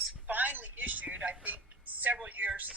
was finally issued, I think, several years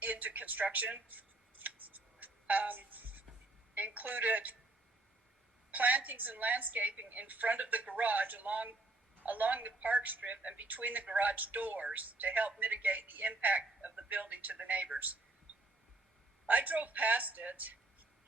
into construction, included plantings and landscaping in front of the garage along the park strip and between the garage doors to help mitigate the impact of the building to the neighbors. I drove past it.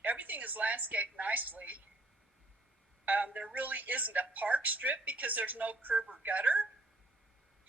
Everything is landscaped nicely. There really isn't a park strip because there's no curb or gutter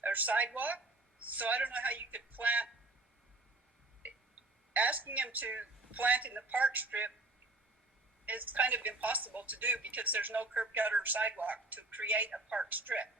or sidewalk. So I don't know how you could plant. Asking him to plant in the park strip is kind of impossible to do because there's no curb, gutter, or sidewalk to create a park strip.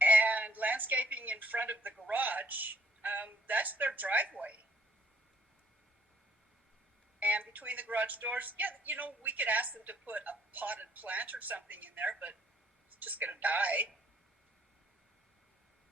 And landscaping in front of the garage, that's their driveway. And between the garage doors, yeah, you know, we could ask them to put a potted plant or something in there, but it's just going to die.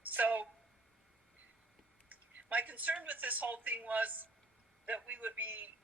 So my concern with this whole thing was that we would be,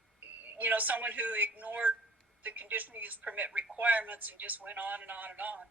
you know, someone who ignored the conditional use permit requirements and just went on and on and on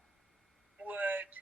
would,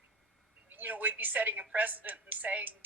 you know, we'd be setting a precedent and saying,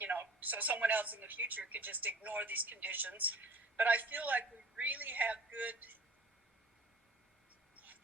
you know, so someone else in the future could just ignore these conditions. But I feel like we really have good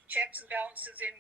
checks and balances in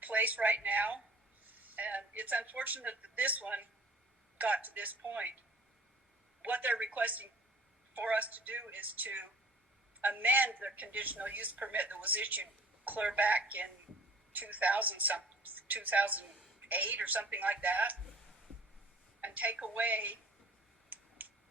place right now. And it's unfortunate that this one got to this point. What they're requesting for us to do is to amend the conditional use permit that was issued clear back in 2008 or something like that, and take away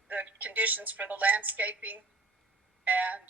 the conditions for the landscaping and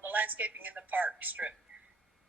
the landscaping in the park strip.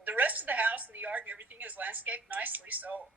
The rest of the house and the yard and everything is landscaped nicely. So,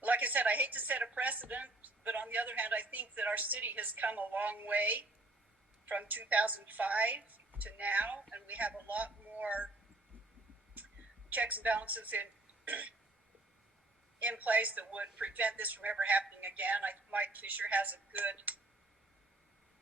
like I said, I hate to set a precedent, but on the other hand, I think that our city has come a long way from 2005 to now, and we have a lot more checks and balances in place that would prevent this from ever happening again. Mike Fisher has a good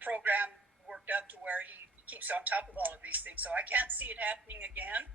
program worked up to where he keeps on top of all of these things. So I can't see it happening again,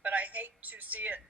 but I hate to see it.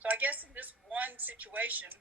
So I guess in this one situation,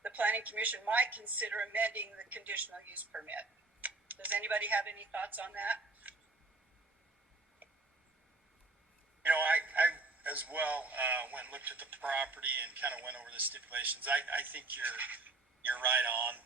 the Planning Commission might consider amending the conditional use permit. Does anybody have any thoughts on that? You know, I as well went and looked at the property and kind of went over the stipulations. I think you're right on.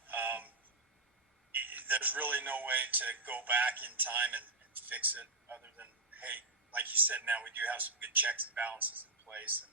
There's really no way to go back in time and fix it other than, hey, like you said, now we do have some good checks and balances in place. And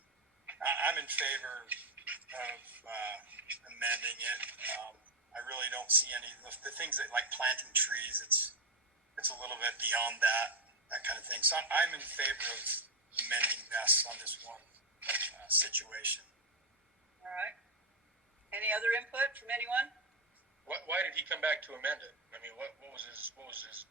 I'm in favor of amending it. I really don't see any the things that like planting trees. It's a little bit beyond that kind of thing. So I'm in favor of amending this on this one situation. All right. Any other input from anyone? Why did he come back to amend it? I mean, what was his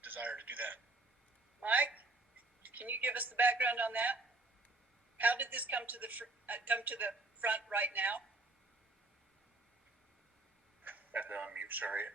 desire to do that? Mike, can you give us the background on that? How did this come to the front right now? Sorry.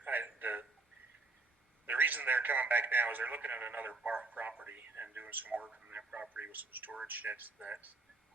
The reason they're coming back now is they're looking at another property and doing some work on that property with some storage sheds that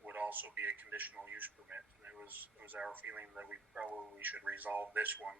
would also be a conditional use permit. And it was our feeling that we probably should resolve this one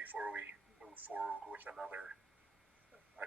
before we move forward with another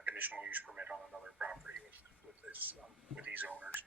conditional use permit on another property with these owners.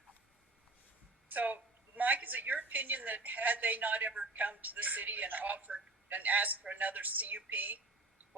So, Mike, is it your opinion that had they not ever come to the city and offered and asked for another CUP,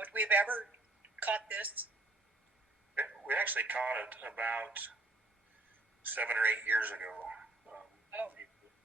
would we have ever caught this? We actually caught it about 7 or 8 years ago.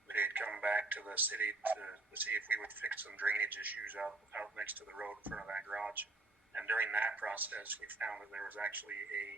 They had come back to the city to see if we would fix some drainage issues out next to the road in front of that garage. And during that process, we found that there was actually a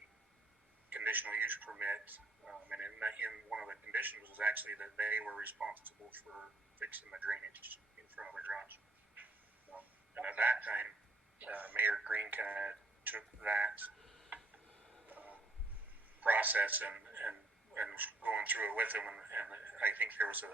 conditional use permit, and in one of the conditions was actually that they were responsible for fixing the drainage in front of the garage. And at that time, Mayor Green kind of took that process and going through it with him, and I think there was a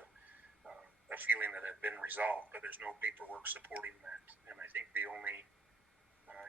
feeling that it had been resolved, but there's no paperwork supporting that. And I think the only,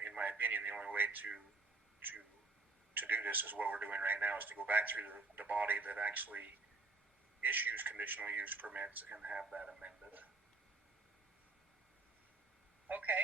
in my opinion, the only way to to do this is what we're doing right now, is to go back through the body that actually issues conditional use permits and have that amended. Okay.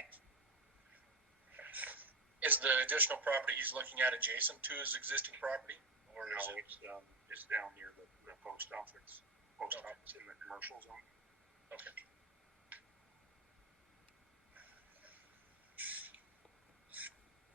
Is the additional property he's looking at adjacent to his existing property? Or No, is it? it's down near the post office. Post office in the commercial zone. Okay.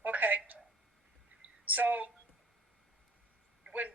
Okay. So when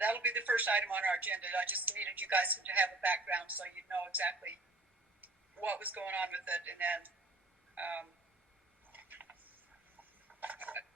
that'll be the first item on our agenda. I just needed you guys to have a background so you know exactly what was going on with it, and then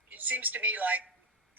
it seems to me like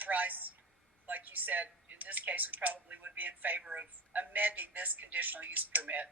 Bryce, like you said, in this case, we probably would be in favor of amending this conditional use permit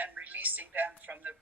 and releasing them from the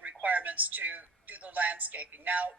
requirements to do the landscaping. Now,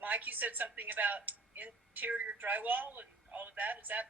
Mike, you said something about interior drywall and all of that. Is that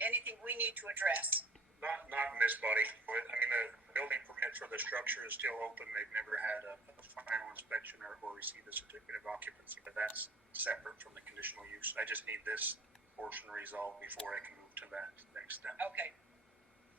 anything we need to address? Not in this body. I mean, the building permit for the structure is still open. They've never had a final inspection or received a certificate of occupancy, but that's separate from the conditional use. I just need this portion resolved before I can move to that next step. Okay.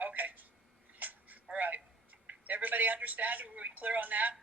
Okay. All right. Everybody understand? Are we clear on that?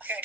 Okay.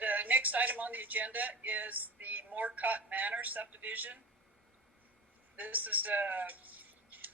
The next item on the agenda is the Manor subdivision. This is a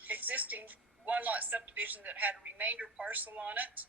existing one-lot subdivision that had a remainder parcel on it,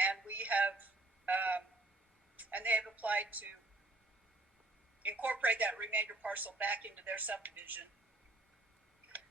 and we have, and they have applied to incorporate that remainder parcel back into their subdivision,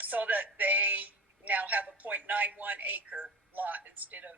so that they now have a 0.91 acre lot instead of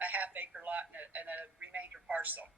a half acre lot and a remainder parcel.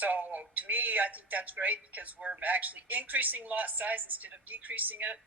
So to me, I think that's great because we're actually increasing lot size instead of decreasing it.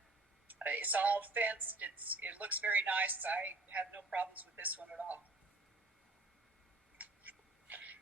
It's all fenced. It looks very nice. I have no problems with this one at all.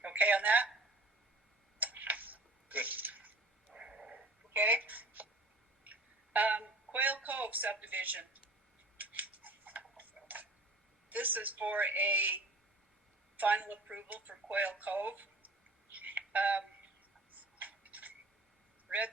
Okay on that? Good. Okay. Quail Cove subdivision. This is for a final approval for Quail Cove. I read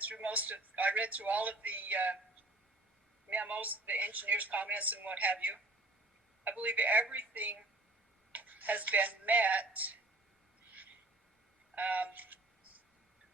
through all of the memos, the engineer's comments and what have you. I believe everything has been met.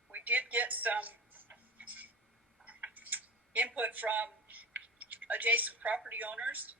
We did get some input from adjacent property owners.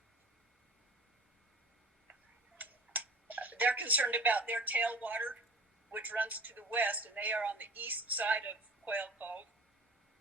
They're concerned about their tailwater, which runs to the west, and they are on the east side of Quail Cove.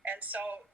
And so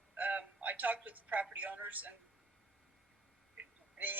I talked with the property owners, and the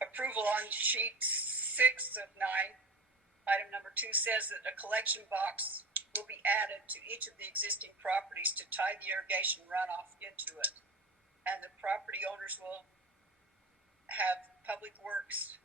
approval on sheet 6 of 9, item number 2, says that a collection box will be added to each of the existing properties to tie the irrigation runoff into it. And the property owners will have public works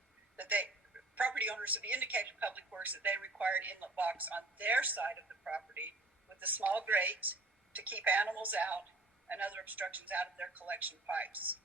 property owners have indicated public works that they require an inlet box on their side of the property with a small grate to keep animals out and other obstructions out of their collection pipes.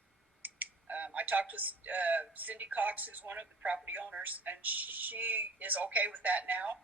I talked with Cindy Cox, who's one of the property owners, and she is okay with that now.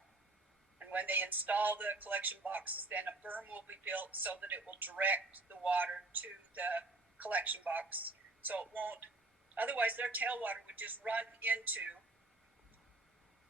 And when they install the collection boxes, then a berm will be built so that it will direct the water to the collection box. So it won't, otherwise their tailwater would just run into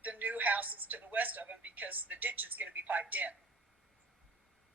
the new houses to the west of them because the ditch is going to be piped in.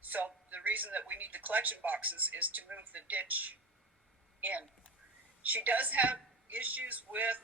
So the reason that we need the collection boxes is to move the ditch in. She does have issues with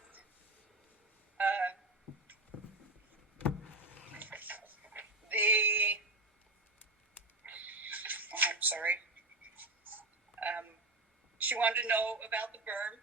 she wanted to know about the berm,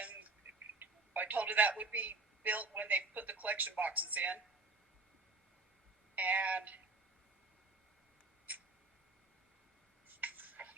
and I told her that would be built when they put the collection boxes in. And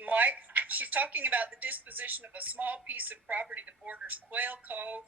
Mike, she's talking about the disposition of a small piece of property that borders Quail Cove,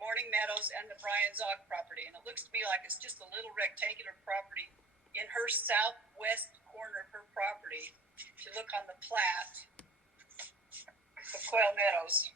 Morning Meadows, and the Brian Zog property. And it looks to me like it's just a little rectangular property in her southwest corner of her property. If you look on the plat of Quail Meadows,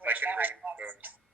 I can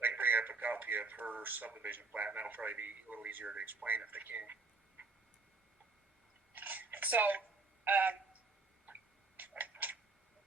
I can bring up a copy of her subdivision plat, and that'll probably be a little easier to explain if they can. So,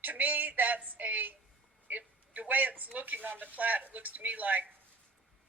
to me, the way it's looking on the plat, it looks to me like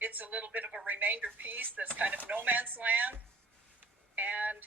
it's a little bit of a remainder piece that's kind of no man's land. And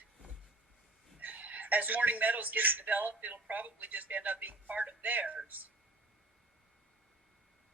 as Morning Meadows gets developed, it'll probably just end up being part of theirs.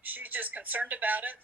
She's just concerned about it,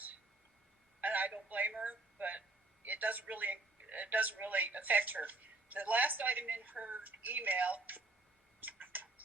and I don't blame her, but it doesn't really affect her. The last item in her email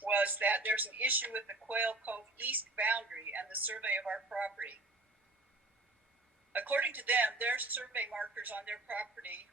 was that there's an issue with the Quail Cove east boundary and the survey of our property. According to them, their survey markers on their property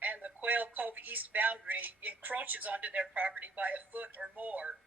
and the Quail Cove east boundary encroaches onto their property by a foot or more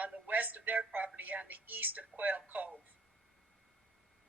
on the west of their property and the east of Quail Cove,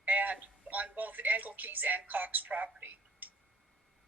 and on both Engelke's and Cox property.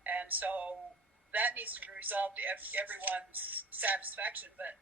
And so that needs to be resolved to everyone's satisfaction. But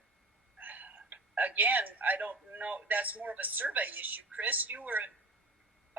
again, I don't know. That's more of a survey issue. Chris, you were.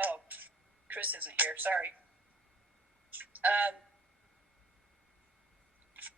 Oh, Chris isn't here. Sorry.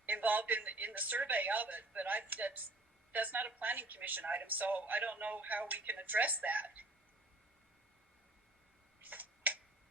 Involved in the survey of it, but that's not a planning commission item, so I don't know how we can address that.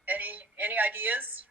Any ideas?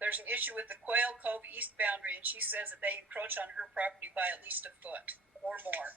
There's an issue with the Quail Cove east boundary, and she says that they encroach on her property by at least a foot or more.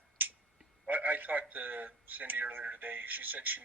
I talked to Cindy earlier today. She said she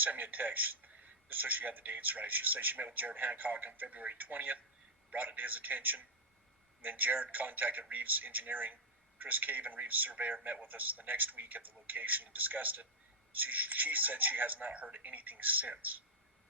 sent me a text just so she had the dates right. She said she met with Jared Hancock on February 20th, brought it to his attention. And then Jared contacted Reeves Engineering. Chris Cave and Reeves Surveyor met with us the next week at the location and discussed it. She said she has not heard anything since.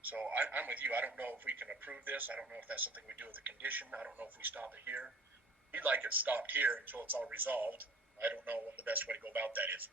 So I'm with you. I don't know if we can approve this. I don't know if that's something we do with a condition. I don't know if we stop it here. We'd like it stopped here until it's all resolved. I don't know what the best way to go about that is.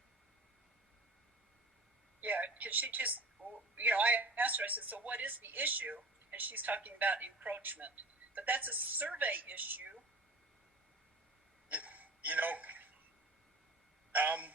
Yeah, because she just, I asked her, I said, so what is the issue? And she's talking about encroachment. But that's a survey issue.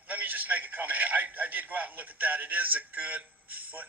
Let me just make a comment. I did go out and look at that. It is a good 1.5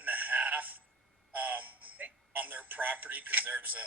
feet on their property, because there's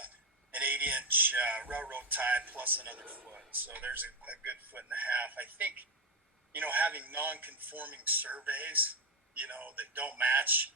an 8-inch railroad tie plus another foot. So there's a good 1.5 feet. I think, having non-conforming surveys, that don't match,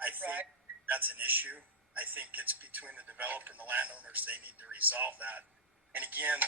I think that's an issue. I think it's between the developer and the landowners. They need to resolve that. And again,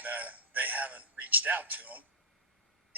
they haven't reached out to them.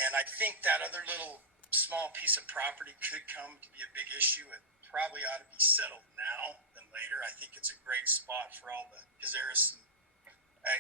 And I think that other little small piece of property could come to be a big issue. It probably ought to be settled now than later. I think it's a great spot for because there is some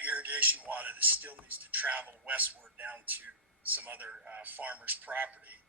irrigation water that still needs to travel westward down to some other farmer's property.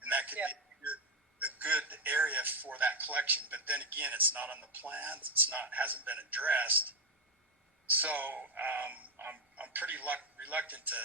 And that could be a good area for that collection. But then again, it's not on the plans. Hasn't been addressed. So I'm pretty reluctant to,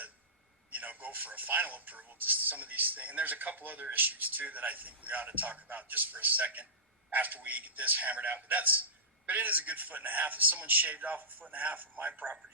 go for a final approval to some of these things. And there's a couple other issues too that I think we ought to talk about just for a second after we get this hammered out. But it is a good 1.5 feet. If someone shaved off a 1.5 feet from my property,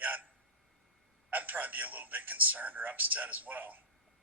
I'd probably be a little bit concerned or upset as well.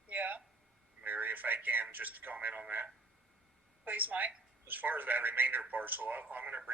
Yeah. Mary, if I can just comment on that. Please, Mike. As far as that remainder parcel, I'm going to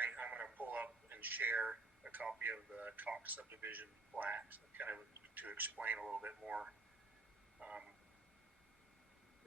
pull up and share a copy of the Cox Subdivision plat, kind of to explain a little bit more.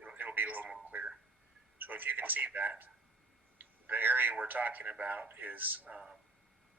It'll be a little more clear. So if you can see that, the area we're talking about is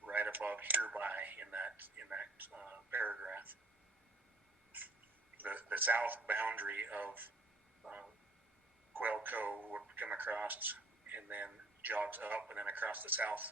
right above hereby in that paragraph. The south boundary of Quail Cove would come across and then jogs up and then across the south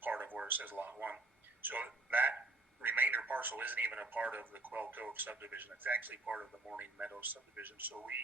part of where it says Lot 1. So that remainder parcel isn't even a part of the Quail Cove subdivision. It's actually part of the Morning Meadows subdivision. So we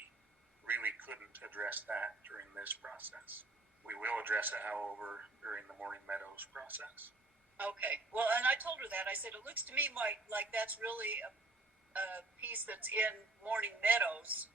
really couldn't address that during this process. We will address it, however, during the Morning Meadows process. Okay. Well, and I told her that. I said, it looks to me like that's really a piece that's in Morning Meadows,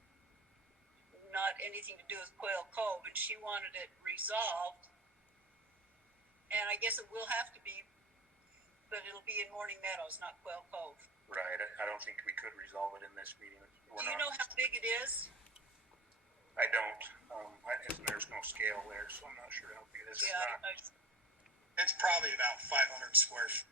not anything to do with Quail Cove, and she wanted it resolved. And I guess it will have to be, but it'll be in Morning Meadows, not Quail Cove. Right. I don't think we could resolve it in this meeting. Do you know how big it is? I don't. There's no scale there, so I'm not sure how big it is. Yeah. It's probably about 500 square feet.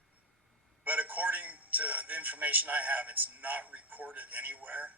But according to the information I have, it's not recorded anywhere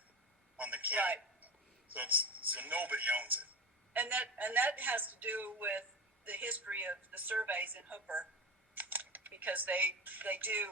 on the county. Right. So nobody owns it. And that has to do with the history of the surveys in Hoofer, because they do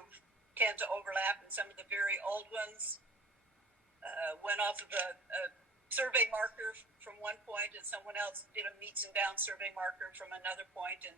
tend to overlap, and some of the very old ones went off of a survey marker from one point, and someone else did a meets and bounds survey marker from another point, and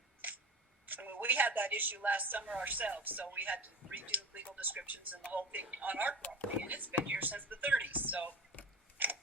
I mean, we had that issue last summer ourselves, so we had to redo legal descriptions and the whole thing on our property, and it's been here since the 30s, so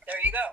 there you go.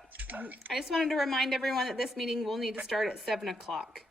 I just wanted to remind everyone that this meeting will need to start at 7 o'clock.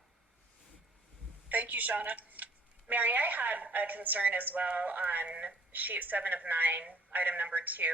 Thank you, Shauna. Mary, I had a concern as well on sheet 7 of 9, item number 2.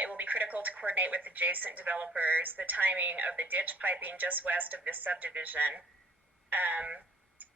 It will be critical to coordinate with adjacent developers the timing of the ditch piping just west of this subdivision.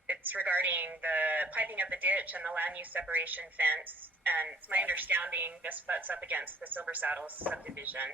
It's regarding the piping of the ditch and the land use separation fence. And it's my understanding this butts up against the Silver Saddles subdivision.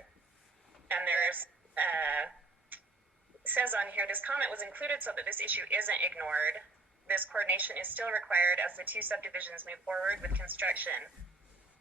And there's, it says on here, this comment was included so that this issue isn't ignored. This coordination is still required as the two subdivisions move forward with construction.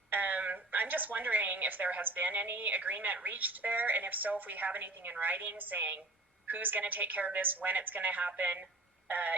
I'm just wondering if there has been any agreement reached there, and if so, if we have anything in writing saying who's going to take care of this, when it's going to happen.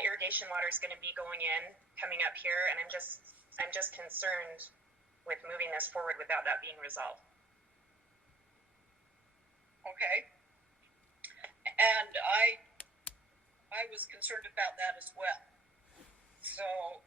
Irrigation water is going to be going in, coming up here, and I'm just concerned with moving this forward without that being resolved. Okay. And I was concerned about that as well. So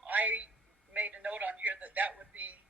I made a note on here that would be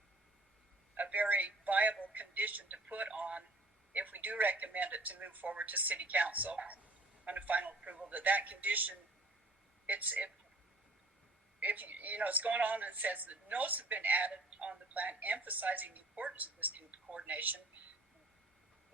a very viable condition to put on if we do recommend it to move forward to City Council on a final approval, that condition, if it's going on and it says that notes have been added on the plan emphasizing the importance of this coordination,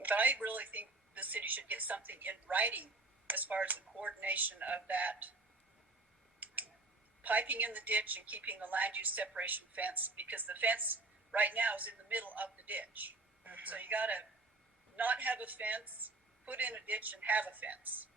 but I really think the city should get something in writing as far as the coordination of that piping in the ditch and keeping the land use separation fence, because the fence right now is in the middle of the ditch. Mm-hmm. So you got to not have a fence, put in a ditch, and have a fence.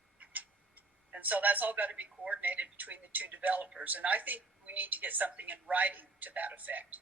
And so that's all got to be coordinated between the two developers. And I think we need to get something in writing to that effect.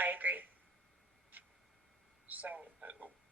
I agree. So,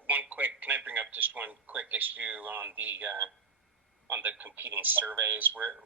can I bring up just one quick issue on the competing surveys? Were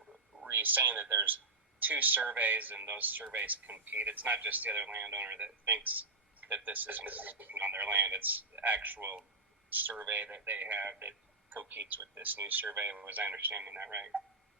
you saying that there's two surveys and those surveys compete? It's not just the other landowner that thinks that this isn't on their land. It's the actual survey that they have that competes with this new survey. Was I understanding that right?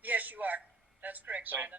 Yes, you are. That's correct, Brandon.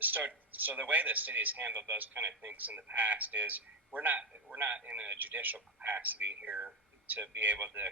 So the way the city's handled those kind of things in the past is we're not in a judicial capacity here to be able to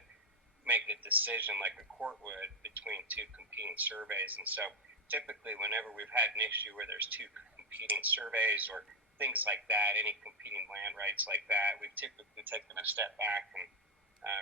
make a decision like a court would between two competing surveys. And so typically whenever we've had an issue where there's two competing surveys or things like that, any competing land rights like that, we've typically taken a step back and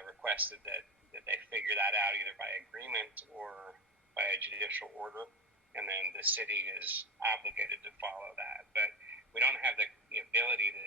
requested that they figure that out either by agreement or by a judicial order, and then the city is obligated to follow that. But we don't have the ability to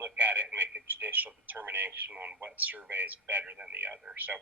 look at it and make a judicial determination on what survey is better than the other. So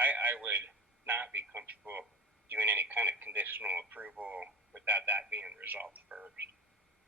I would not be comfortable doing any kind of conditional approval without that being resolved first.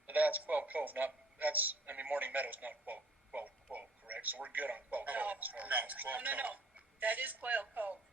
But that's Quail Cove, Morning Meadows, not Quail, correct? So we're good on Quail Cove. No. That is Quail Cove.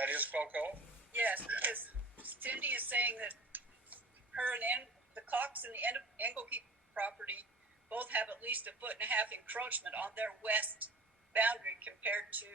That is Quail Cove? Yes, because Cindy is saying that her and the Cox and the Engelke property both have at least 1.5 foot encroachment on their west boundary compared to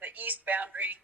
the east boundary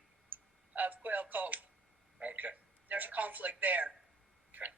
of Quail Cove. Okay. There's a conflict there. Okay.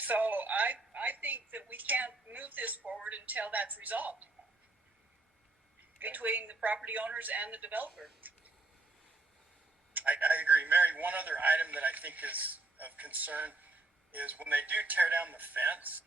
So I think that we can't move this forward until that's resolved between the property owners and the developer. I agree. Mary, one other item that I think is of concern is when they do tear down the fence,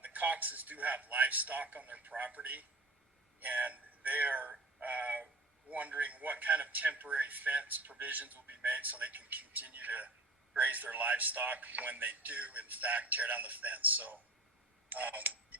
the Coxes do have livestock on their property, and they are wondering what kind of temporary fence provisions will be made so they can continue to graze their livestock when they do, in fact, tear down the fence. So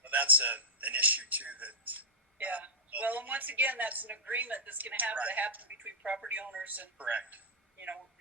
that's an issue, too, that... Yeah. Well, and once again, that's an agreement that's going to have to happen between property owners and correct.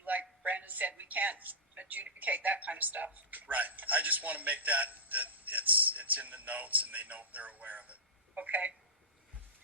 like Brandon said, we can't adjudicate that kind of stuff. Right. I just want to make that it's in the notes and they're aware of it. Okay.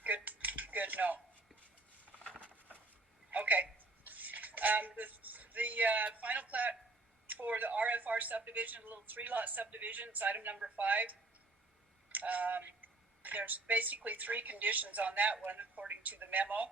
Good. No. Okay. The final plat for the RFR subdivision, a little 3-lot subdivision, it's item number 5. There's basically 3 conditions on that one, according to the memo.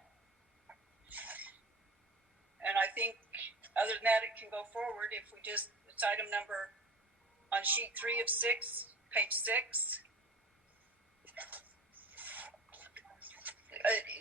And I think, other than that, it can go forward if we it's item number on sheet 3 of 6, page 6.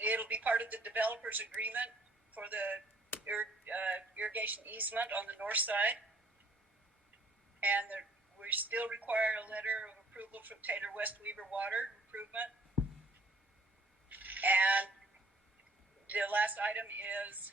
It'll be part of the developer's agreement for the irrigation easement on the north side. And we still require a letter of approval from Taylor West Weaver Water Improvement. And the last item is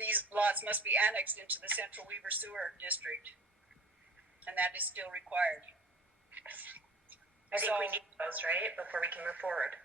these lots must be annexed into the Central Weaver Sewer District. And that is still required. I think we need those, right, before we can move forward.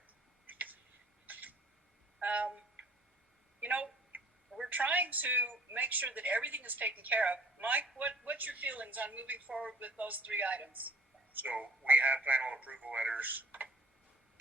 We're trying to make sure that everything is taken care of. Mike, what's your feelings on moving forward with those 3 items? So we have final approval letters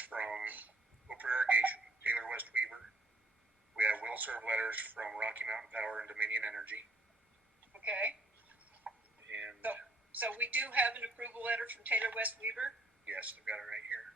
from Hoofer Irrigation, Taylor West Weaver. We have will serve letters from Rocky Mountain Power and Dominion Energy. Okay. And So we do have an approval letter from Taylor West Weaver? yes, I've got it right here.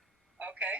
Okay.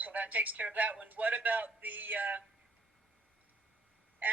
So that takes care of that one. What about the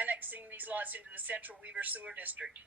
annexing these lots into the Central Weaver Sewer District?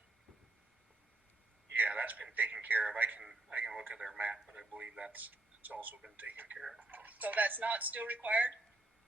Yeah, that's been taken care of. I can look at their map, but I believe it's also been taken care of. So that's not still required?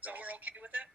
So we're okay with it?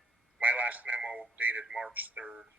My last memo dated March 3rd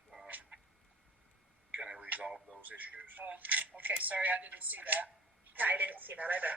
kind of resolved those issues. Oh, okay. Sorry, I didn't see that. Yeah, I didn't see that either.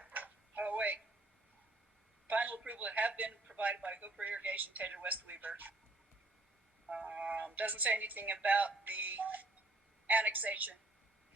Oh, wait. Final approval have been provided by Hooper Irrigation, Taylor West Weaver. Doesn't say anything about the annexation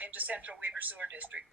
into Central Weaver Sewer District.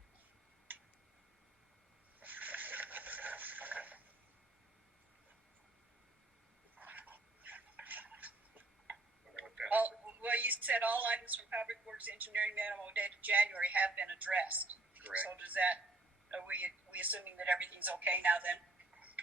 Well, you said all items from Public Works Engineering memo dated January have been addressed. Correct. So does that, are we assuming that everything's okay now then?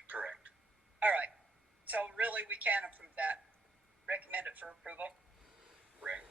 Correct. All right. So really, we can approve that. Recommend it for approval. Correct.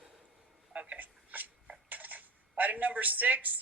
Okay. Item number 6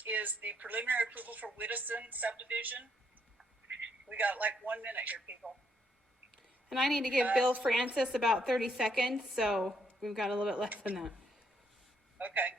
is the preliminary approval for Widdowson subdivision. We got like 1 minute here, people. And I need to give Bill Francis about 30 seconds, so we've got a little bit less than that. Okay.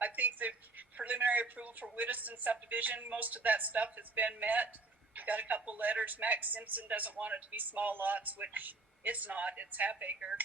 I think the preliminary approval for Widdowson subdivision, most of that stuff has been met. We got a couple letters. Max Simpson doesn't want it to be small lots, which it's not. It's half acre.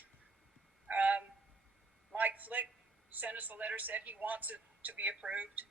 Mike Flick sent us a letter, said he wants it to be approved.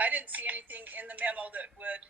I didn't see anything in the memo that would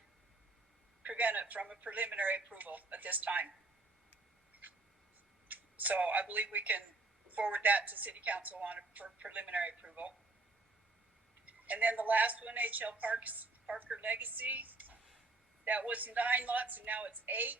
prevent it from a preliminary approval at this time. So I believe we can forward that to City Council for preliminary approval. And then the last one, HL Parker Legacy, that was 9 lots and now it's 8.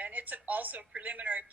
And it's also preliminary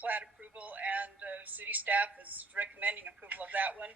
plat approval, and city staff is recommending approval of that one.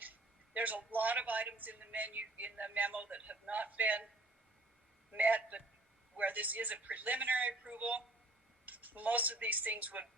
There's a lot of items in the memo that have not been met, but where this is a preliminary approval, most of these things would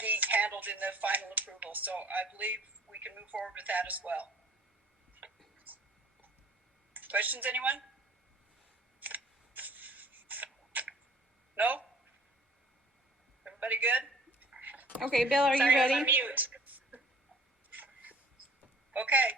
be handled in the final approval. So I believe we can move forward with that as well. Questions, anyone? No? Everybody good? Okay, Bill, are you Sorry, I was ready? on mute. Okay.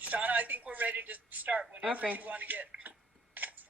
Shauna, I think we're ready to start whenever Okay. you want to get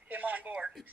him on board.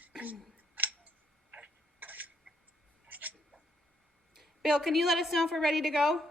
Bill, can you let us know if we're ready to go?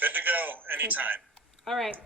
Good to go anytime. All right.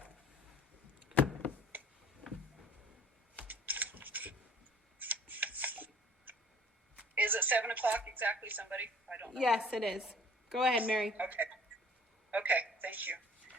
Is it 7 o'clock exactly, somebody? I don't know. Yes, it is. Go ahead, Mary. Okay, thank you.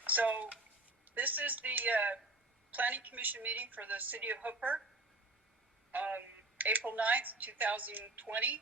So this is the Planning Commission meeting for the City of Hooper. April 9th, 2020.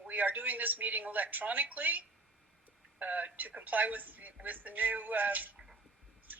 We are doing this meeting electronically to comply with the new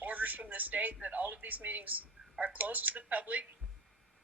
orders from the state that all of these meetings are closed to the public,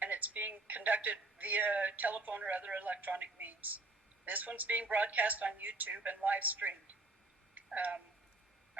and it's being conducted via telephone or other electronic means. This one's being broadcast on YouTube and live streamed.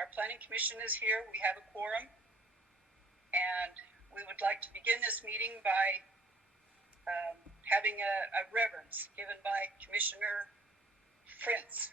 Our planning commission is here. We have a quorum, and we would like to begin this meeting by having a reverence given by Commissioner Prince.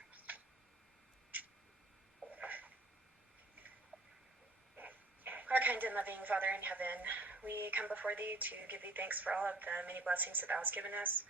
Our kind and loving Father in heaven, we come before thee to give thee thanks for all of the many blessings that thou hast given us.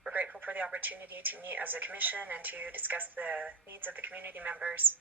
We're grateful for the opportunity to meet as a commission and to discuss the needs of the community members.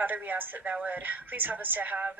Father, we ask that thou would please help us to have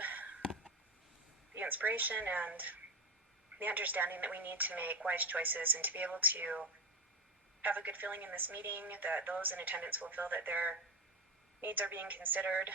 the inspiration and the understanding that we need to make wise choices and to be able to have a good feeling in this meeting, that those in attendance will feel that their needs are being considered.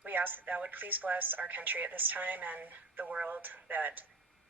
We ask that thou would please bless our country at this time and the world, that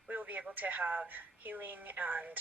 we will be able to have healing and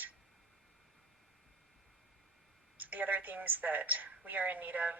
the other things that we are in need of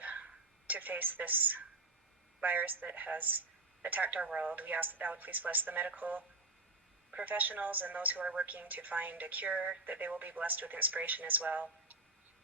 to face this virus that has attacked our world. We ask that thou would please bless the medical professionals and those who are working to find a cure, that they will be blessed with inspiration as well.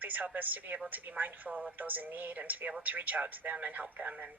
Please help us to be able to be mindful of those in need and to be able to reach out to them and help them. And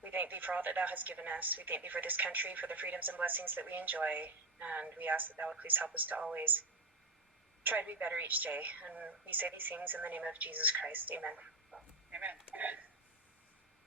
we thank thee for all that thou hast given us. We thank thee for this country, for the freedoms and blessings that we enjoy. And we ask that thou would please help us to always try to be better each day. And we say these things in the name of Jesus Christ. Amen. Amen.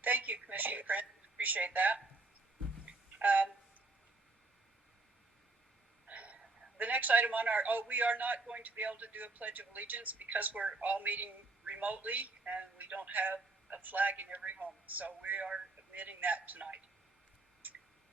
Thank you, Commissioner Prince. Appreciate that. The next item on we are not going to be able to do a Pledge of Allegiance because we're all meeting remotely and we don't have a flag in every home. So we are omitting that tonight.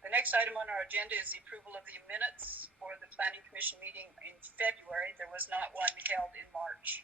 The next item on our agenda is the approval of the minutes for the Planning Commission meeting in February. There was not one held in March.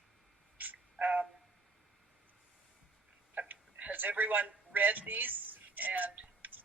Has everyone read these? And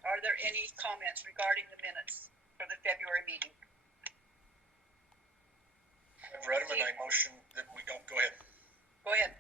are there any comments regarding the minutes for the February meeting? I've read them and I motion that we don't, go ahead. Go ahead.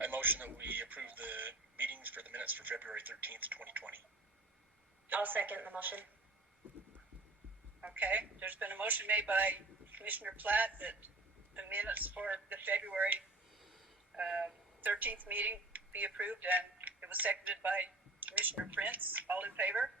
I motion that we approve the meetings for the minutes for February 13th, 2020. I'll second the motion. Okay, there's been a motion made by Commissioner Plat that the minutes for the February 13th meeting be approved, and it was seconded by Commissioner Prince. All in favor?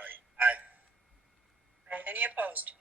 Aye. Aye. Any opposed?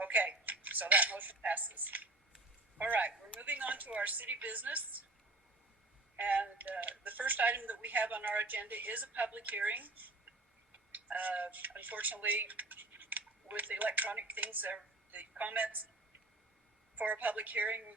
Okay, so that motion passes. All right, we're moving on to our city business. And the first item that we have on our agenda is a public hearing. Unfortunately, with the electronic things, the comments for a public hearing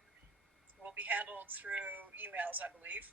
will be handled through emails, I believe.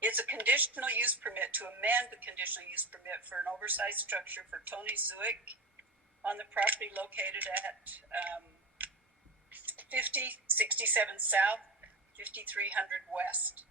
It's a conditional use permit to amend the conditional use permit for an oversized structure for Tony Zuick on the property located at 5067 South, 5300 West.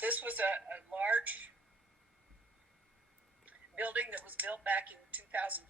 This was a large building that was built back in 2005,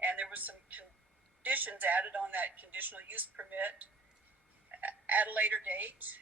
and there were some conditions added on that conditional use permit at a later date.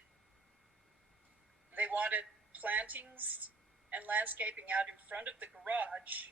They wanted plantings and landscaping out in front of the garage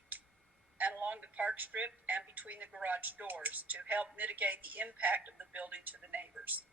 and along the park strip and between the garage doors to help mitigate the impact of the building to the neighbors.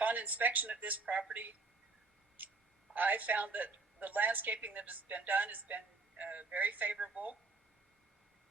Upon inspection of this property, I found that the landscaping that has been done has been very favorable.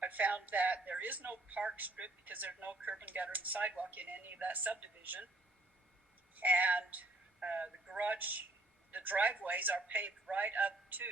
I found that there is no park strip because there's no curb and gutter and sidewalk in any of that subdivision. And the driveways are paved right up to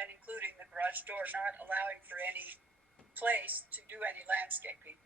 and including the garage door, not allowing for any place to do any landscaping.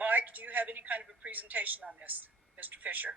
Mike, do you have any kind of a presentation on this, Mr. Fisher?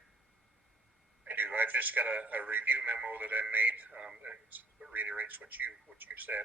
I do. I've just got a review memo that I made that reiterates what you said.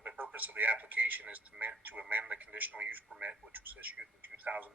The purpose of the application is to amend the conditional use permit, which was issued in 2005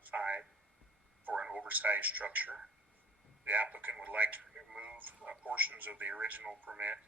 for an oversized structure. The applicant would like to remove portions of the original permit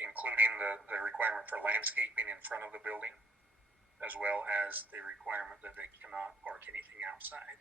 including the requirement for landscaping in front of the building, as well as the requirement that they cannot park anything outside.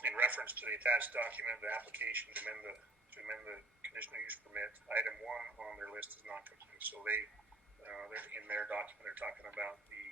In reference to the attached document, the application to amend the conditional use permit, item 1 on their list is not complete. So they're in their document, they're talking about the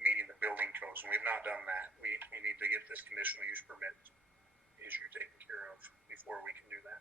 meeting the building codes, and we've not done that. We need to get this conditional use permit issue taken care of before we can do that.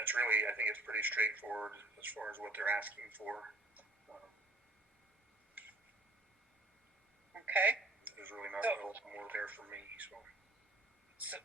It's really, I think it's pretty straightforward as far as what they're asking for. Okay. There's really not a lot more there for me,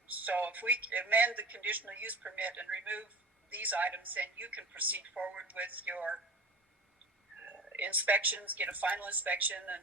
So if we amend the conditional use permit and remove these items, then you can proceed forward with your inspections, get a final inspection, and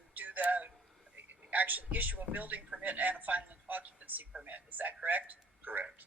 issue a building permit and a final occupancy permit. Is that correct? correct.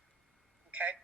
Okay.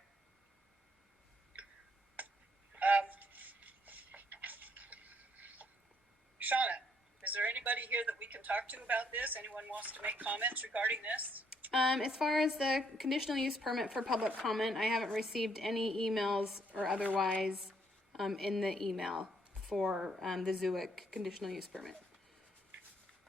Shauna, is there anybody here that we can talk to about this? Anyone wants to make comments regarding this? As far as the conditional use permit for public comment, I haven't received any emails or otherwise in the email for the Zwick conditional use permit.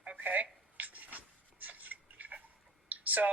Okay. So,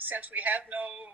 since we have no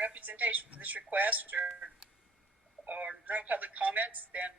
representation for this request or no public comments, then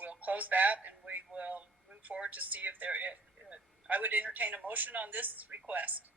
we'll close that and we will move forward to see if there is. I would entertain a motion on this request.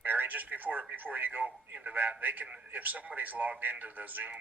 Mary, just before you go into that, they can, if somebody's logged into the Zoom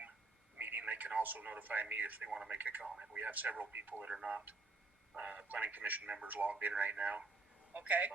meeting, they can also notify me if they want to make a comment. We have several people that are not planning commission members logged in right now. Okay.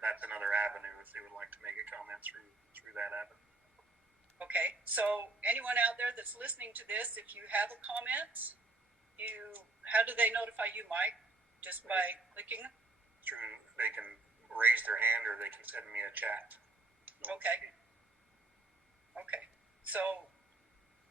That's another avenue if they would like to make a comment through that avenue. Okay. So anyone out there that's listening to this, if you have a comment, how do they notify you, Mike? Just by clicking? They can raise their hand or they can send me a chat. Okay. Okay. So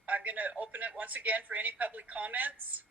I'm going to open it once again for any public comments,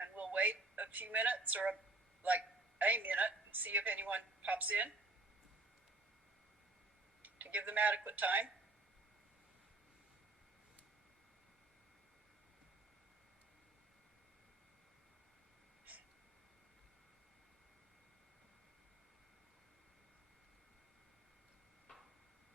and we'll wait a few minutes or like a minute and see if anyone pops in to give them adequate time.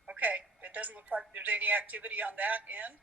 Okay, it doesn't look like there's any activity on that end.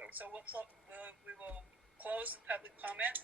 No. So we will close the public comment,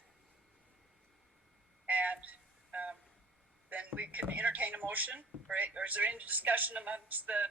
and then we can entertain a motion. Or is there any discussion amongst the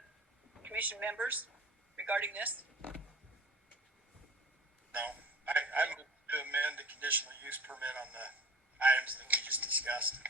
commission members regarding this? No, I move to amend the conditional use permit on the items that we just discussed.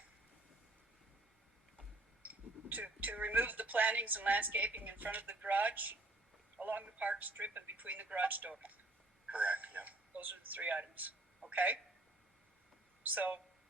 To remove the plantings and landscaping in front of the garage, along the park strip and between the garage door. Correct, yeah. Those are the 3 items. Okay? So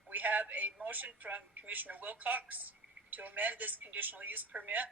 we have a motion from Commissioner Wilcox to amend this conditional use permit.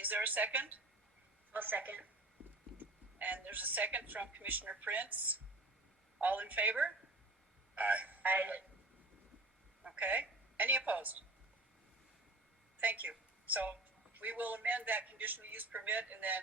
Is there a second? I'll second. And there's a second from Commissioner Prince. All in favor? Aye. Aye. Okay. Any opposed? Thank you. So we will amend that conditional use permit, and then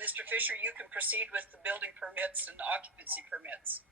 Mr. Fisher, you can proceed with the building permits and the occupancy permits.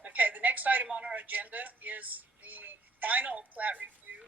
Okay, the next item on our agenda is the final plat review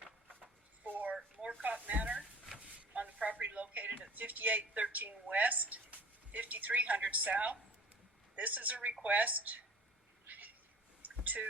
for Moorcock Manor on the property located at 5813 West, 5300 South. This is a request to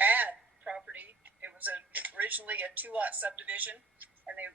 add property. It was originally a 2-lot subdivision, and it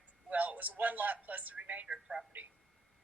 was a 1 lot plus the remainder property,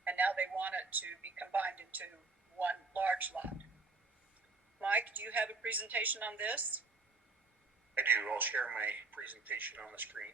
and now they want it to be combined into one large lot. Mike, do you have a presentation on this? I do. I'll share my presentation on the screen.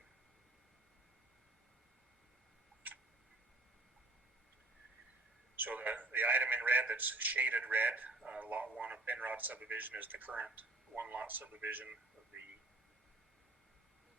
So the item in red that's shaded red, lot 1 of Penrod subdivision, is the current 1-lot subdivision. Of the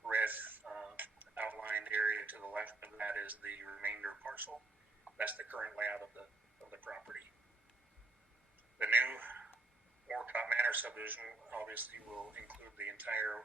red outlined area to the left of that is the remainder parcel. That's the current layout of the property. The new Moorcock Manor subdivision obviously will include the entire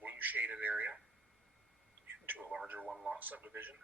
blue shaded area into a larger 1-lot subdivision.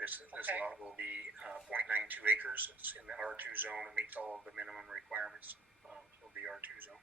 This Okay. lot will be 0.92 acres. It's in the R2 zone. It meets all of the minimum requirements of the R2 zone.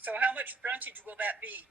So how much frontage will that be?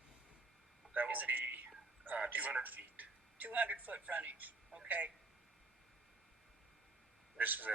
That Is will it- be 200 feet. 200-foot frontage, okay. This is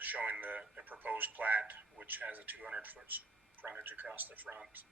showing the proposed plat, which has a 200-foot frontage across the front,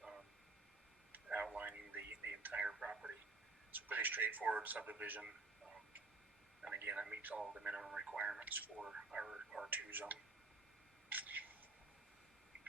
outlining the entire property. It's a pretty straightforward subdivision, and again, it meets all of the minimum requirements for our R2 zone.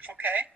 Okay,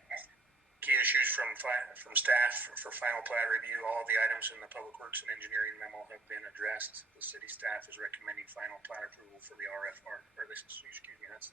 Key issues from staff for final plat review. All of the items in the Public Works and Engineering memo have been addressed. The city staff is recommending final plat approval for the RFR, or this is, excuse me, that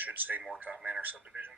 should say Moorcock Manor subdivision.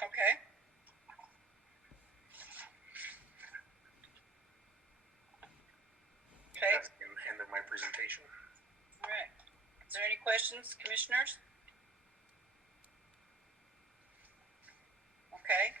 okay. Okay, That's the end of my presentation. all right. Is there any questions, commissioners? Okay.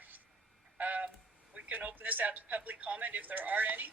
We can open this out to public comment if there are any.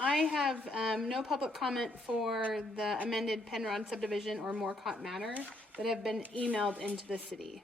I have no public comment for the amended Penrod subdivision or Moorcock Manor that have been emailed into the city.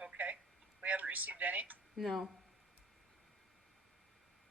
Okay, we haven't received any. No.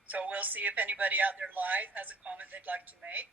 So we'll see if anybody out there live has a comment they'd like to make.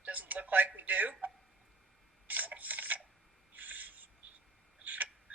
It doesn't look like we do.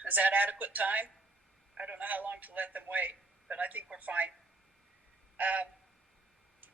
Is that adequate time? I don't know how long to let them wait, but I think we're fine.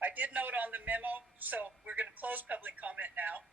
I did note on the memo, so we're going to close public comment now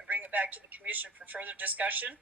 and bring it back to the commission for further discussion.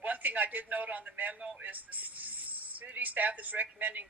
One thing I did note on the memo is the city staff is recommending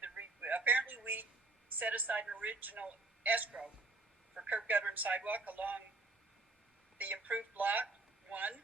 apparently we set aside an original escrow for curb, gutter, and sidewalk along the improved lot 1.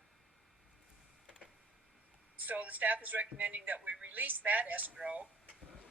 So the staff is recommending that we release that escrow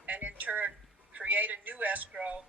and in turn create a new escrow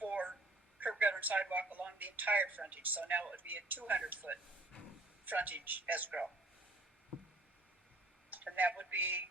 for curb, gutter, and sidewalk along the entire frontage. So now it would be a 200-foot frontage escrow. And that would be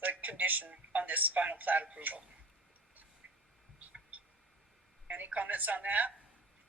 the condition on this final plat approval. Any comments on that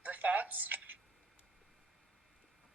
or thoughts?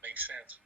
Makes sense.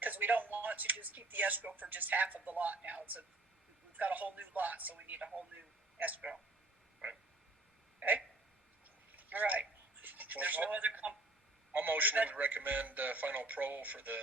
Because we don't want to just keep the escrow for just half of the lot now. We've got a whole new lot, so we need a whole new escrow. Right. Okay? All right. There's no other I'll motion to recommend final approval for the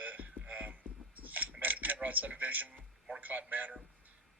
amended Penrod subdivision, Moorcock Manor,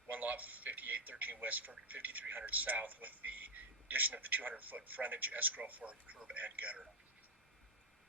1 lot 5813 west, 5300 south, with the addition of the 200-foot frontage escrow for curb and gutter.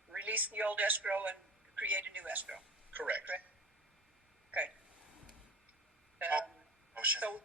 Release the old escrow and create a new escrow. Correct. Okay. Motion. So,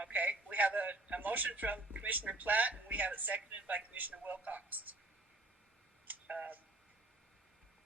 okay, we have a motion from Commissioner Plat, and we have it seconded by Commissioner Wilcox.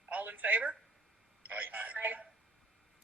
All in favor? Aye.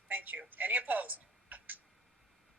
Thank you. Any opposed?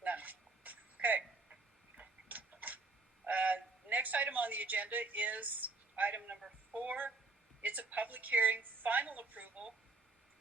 None. Okay. Next item on the agenda is item number 4. It's a public hearing, final approval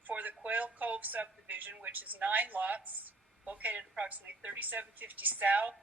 for the Quail Cove subdivision, which is 9 lots located approximately 3750 south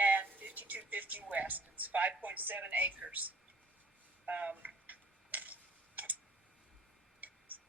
and 5250 west. It's 5.7 acres.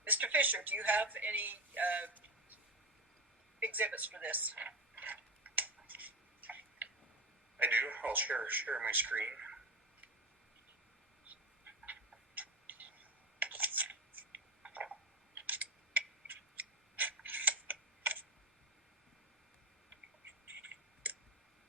Mr. Fisher, do you have any exhibits for this? I do. I'll share my screen.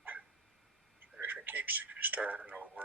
If it keeps starting over.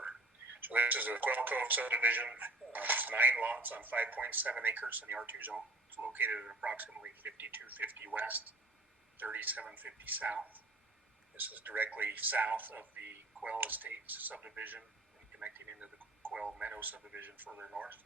So this is a Quail Cove subdivision. It's 9 lots on 5.7 acres in the R2 zone. It's located at approximately 5250 west, 3750 south. This is directly south of the Quail Estates subdivision and connecting into the Quail Meadow subdivision further north.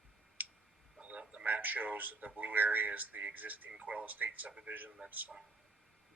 The map shows the blue area is the existing Quail Estate subdivision that's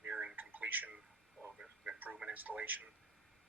nearing completion of improvement installation.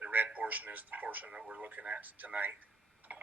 The red portion is the portion that we're looking at tonight,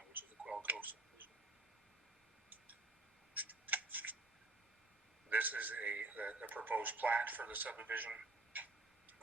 which is the Quail Cove subdivision. this is the proposed plat for the subdivision.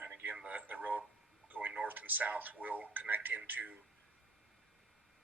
And again, the road going north and south will connect into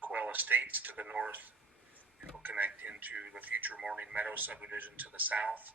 Quail Estates to the north. It will connect into the future Morning Meadow subdivision to the south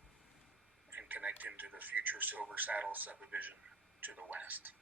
and connect into the future Silver Saddle subdivision to the west.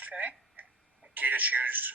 Okay. Key issues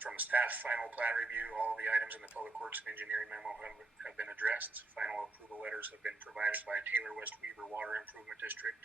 from staff final plat review, all the items in the Public Works and Engineering memo have been addressed. Final approval letters have been provided by Taylor West Weaver Water Improvement District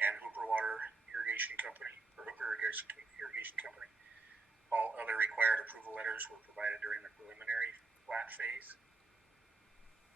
and Hoofer Water Irrigation Company, or Hoofer Irrigation Company. All other required approval letters were provided during the preliminary plat phase.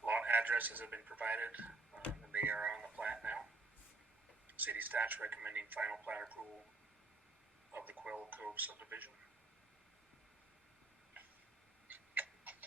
Lot addresses have been provided, and they are on the plat now. City staff's recommending final plat approval of the Quail Cove subdivision.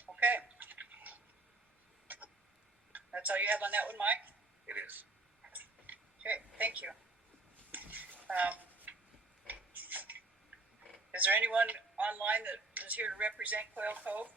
Okay. That's all you have on that one, Mike? It is. Okay, thank you. Is there anyone online that is here to represent Quail Cove?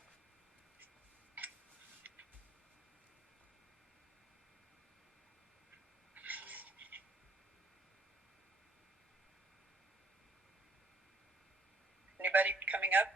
Anybody coming up?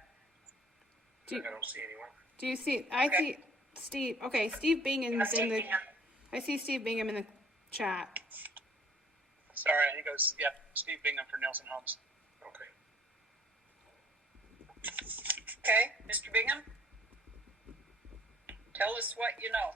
I don't see anyone. Do you see? I see Steve. Okay, Steve Bingham's in the. I see Steve Bingham in the chat. Sorry, he goes, yeah, Steve Bingham for Nelson Homes. Okay. Okay, Mr. Bingham? Tell us what you know.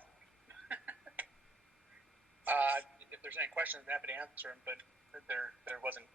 If there's any questions, I'm happy to answer them, but there wasn't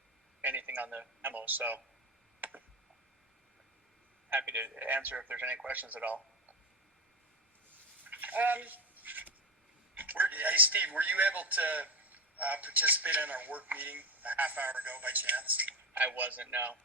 anything on the memo, so happy to answer if there's any questions at all. Hey, Steve, were you able to participate in our work meeting a half hour ago by chance? I wasn't, no.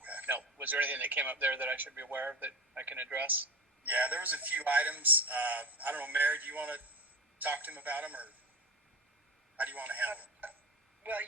Okay. No. Was there anything that came up there that I should be aware of that I can address? Yeah, there was a few items. I don't know, Mary, do you want to talk to him about them, or how do you want to handle it? Well,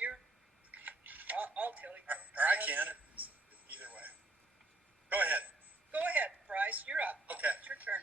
I'll tell you. Or I can, either way. Go ahead. Go ahead, Bryce, you're up. Okay. It's your turn.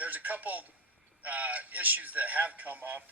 There's a couple issues that have come up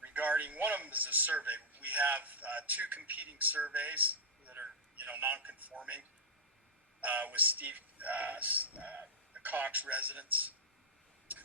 regarding, one of them is a survey. We have two competing surveys that are, non-conforming with Steve Cox residents.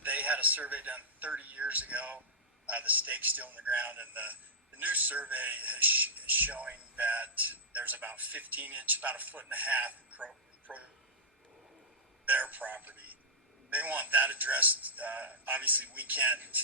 They had a survey done 30 years ago. The stake's still in the ground, and the new survey is showing that there's about 15-inch, about a foot and a half their property. They want that addressed. Obviously, we can't,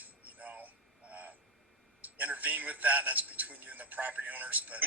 intervene with that. That's between you and the property owners, but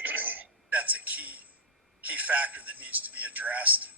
that's a key factor that needs to be addressed.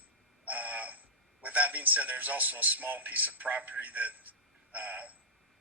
With that being said, there's also a small piece of property that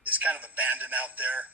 is kind of abandoned out there.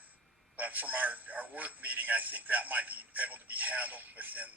But from our work meeting, I think that might be able to be handled within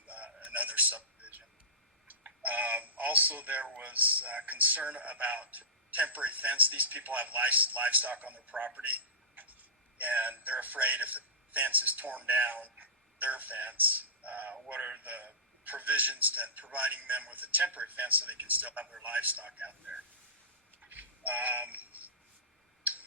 another subdivision. Also, there was concern about temporary fence. These people have livestock on their property, and they're afraid if the fence is torn down, their fence, what are the provisions that providing them with a temporary fence so they can still have their livestock out there.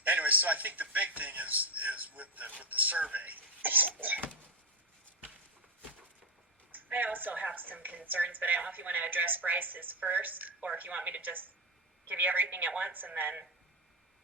Anyway, so I think the big thing is with the survey. I also have some concerns, but I don't know if you want to address Bryce's first, or if you want me to just give you everything at once and then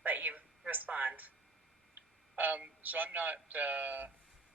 let you respond. So I'm not,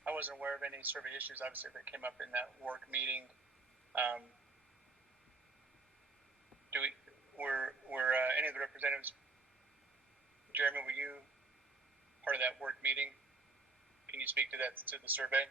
I wasn't aware of any survey issues, obviously, that came up in that work meeting. Were any of the representatives, Jeremy, were you part of that work meeting? Can you speak to that, to the survey?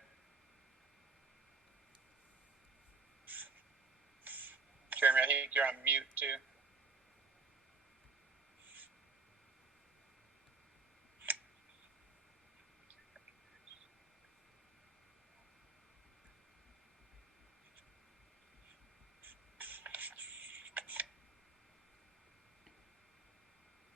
Jeremy, I think you're on mute too.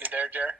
You there, Jer?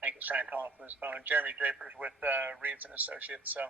I think he's trying to call him from his phone. Jeremy Draper's with Reeves and Associates, so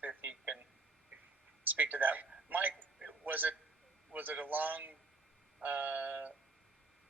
see if he can speak to that. Mike, was it along?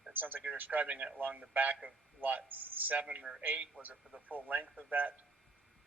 It sounds like you're describing it along the back of lot 7 or 8. Was it for the full length of that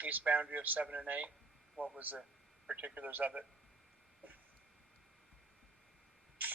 east boundary of 7 and 8? What was the particulars of it?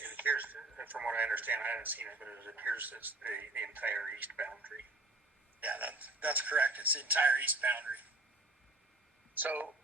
It appears, from what I understand, I haven't seen it, but it appears it's the entire east boundary. Yeah, that's correct. It's the entire east boundary. So,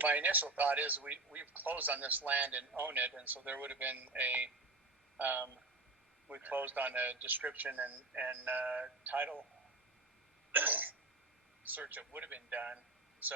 my initial thought is we've closed on this land and own it, and so there would have been we closed on a description and title search that would have been done. So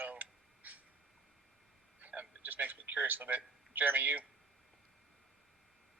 it just makes me curious a little bit. Jeremy, you?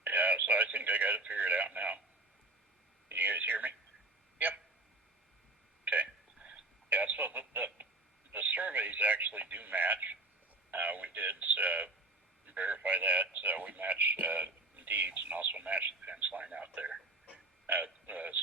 Yeah, so I think I got it figured out now. Can you guys hear me? Yep. Okay. Yeah, so the surveys actually do match. We did verify that. We matched deeds and also matched the fence line out there.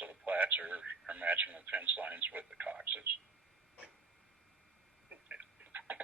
So the plats are matching the fence lines with the Coxes.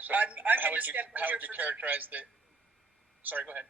So I'm how gonna would you step in how here would you for- characterize the? Sorry, go ahead.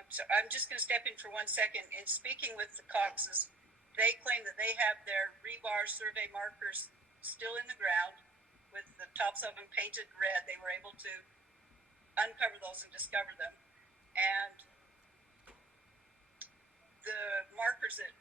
I'm just going to step in for 1 second. In speaking with the Coxes, they claim that they have their rebar survey markers still in the ground with the tops of them painted red. They were able to uncover those and discover them. And the markers that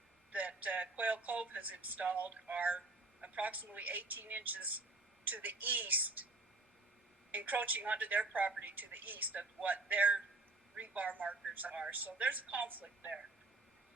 Quail Cove has installed are approximately 18 inches to the east, encroaching onto their property to the east of what their rebar markers are. So there's a conflict there.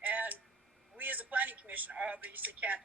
And we as a planning commission obviously can't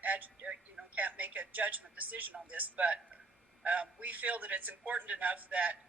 make a judgment decision on this, but we feel that it's important enough that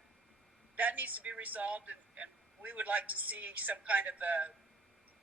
needs to be resolved, and we would like to see some kind of a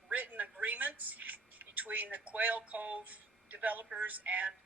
written agreement between the Quail Cove developers and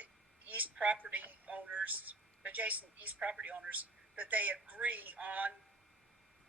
the east property owners, adjacent east property owners, that they agree on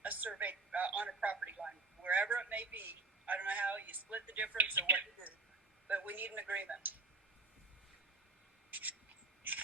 a survey on a property line, wherever it may be. I don't know how you split the difference or what you do, but we need an agreement.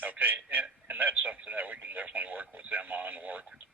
Okay, and that's something that we can definitely work with them on,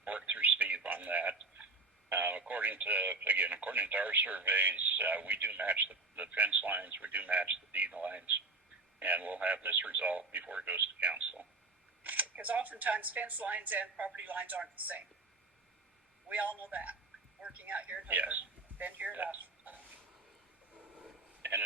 work through Steve on that. According to our surveys, we do match the fence lines, we do match the deed lines, and we'll have this resolved before it goes to council. Because oftentimes fence lines and property lines aren't the same. We all know that, working out here in Hoofer. Yes. Been here enough. And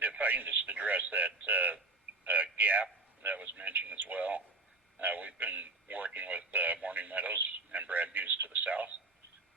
if I can just address that gap that was mentioned as well, we've been working with Morning Meadows and Brad Hughes to the south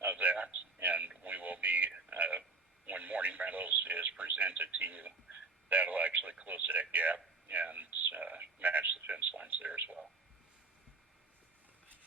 of that, and we will be, when Morning Meadows is presented to you, that'll actually close that gap and match the fence lines there as well.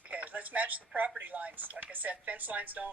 Okay, let's match the property lines. Like I said, fence lines they're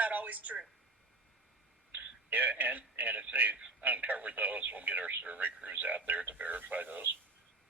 not always true. Yeah, and if they've uncovered those, we'll get our survey crews out there to verify those,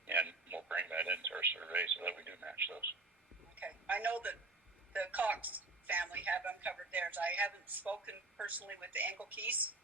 and we'll bring that into our survey so that we do match those. Okay, I know that the Cox family have uncovered theirs. I haven't spoken personally with the Engelkeys,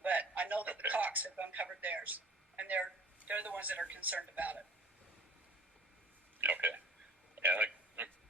but I know that the Cox have uncovered theirs, and they're the ones that are concerned about it. Okay. Yeah,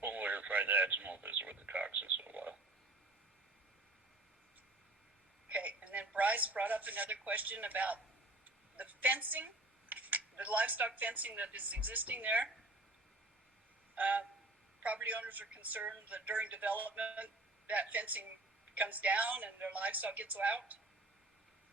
we'll verify that and we'll visit with the Coxes in a while. Okay, and then Bryce brought up another question about the fencing, the livestock fencing that is existing there. Property owners are concerned that during development, that fencing comes down and their livestock gets out.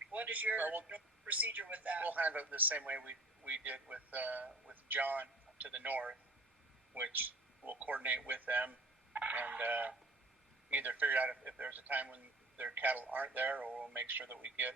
What is your procedure with that? We'll handle it the same way we did with John to the north, which we'll coordinate with them and either figure out if there's a time when their cattle aren't there, or we'll make sure that we get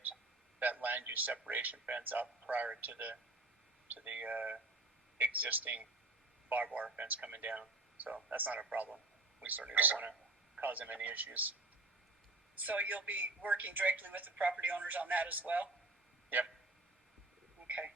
that land use separation fence up prior to the existing barbed wire fence coming down. So that's not a problem. We certainly don't want to cause them any issues. So you'll be working directly with the property owners on that as well? Yep. Okay.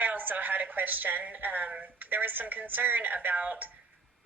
I also had a question. There was some concern about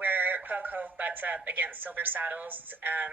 where Quail Cove butts up against Silver Saddles. I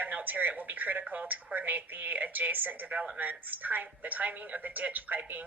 have notes here. It will be critical to coordinate the adjacent developments, the timing of the ditch piping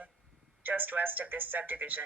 just west of this subdivision.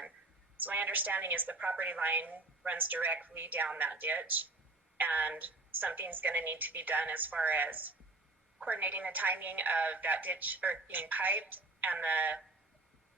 So my understanding is the property line runs directly down that ditch, and something's going to need to be done as far as coordinating the timing of that ditch or being piped and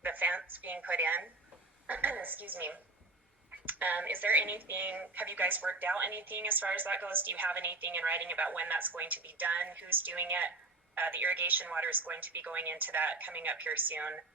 the fence being put in. Excuse me. Is there anything, have you guys worked out anything as far as that goes? Do you have anything in writing about when that's going to be done? Who's doing it? The irrigation water is going to be going into that coming up here soon.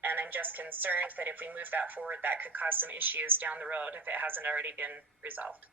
And I'm just concerned that if we move that forward, that could cause some issues down the road if it hasn't already been resolved.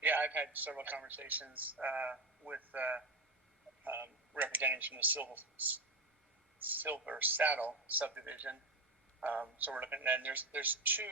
Yeah, I've had several conversations with representatives from the Silver Saddle subdivision. So we're looking at, and there's two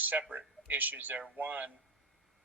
separate issues there. One,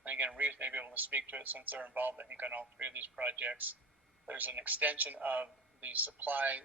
and again, Reeves may be able to speak to it since they're involved, I think, on all three of these projects. There's an extension of the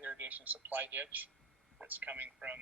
irrigation supply ditch that's coming from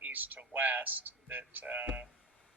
east to west that I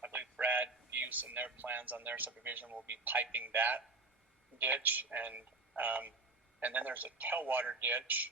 believe Brad Buse and their plans on their subdivision will be piping that ditch, and then there's a tailwater ditch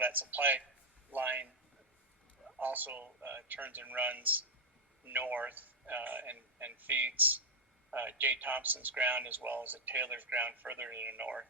that supply line also turns and runs north and feeds Jay Thompson's ground as well as the Taylor's ground further to the north.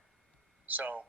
So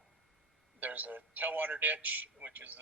there's a tailwater ditch, which is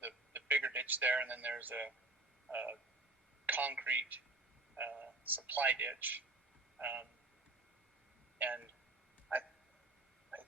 the bigger ditch there, and then there's a concrete supply ditch. And I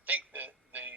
think that the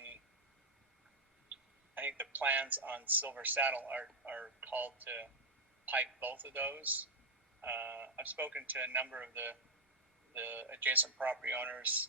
plans on Silver Saddle are called to pipe both of those. I've spoken to a number of the adjacent property owners,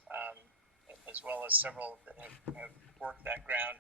as well as several that have worked that ground.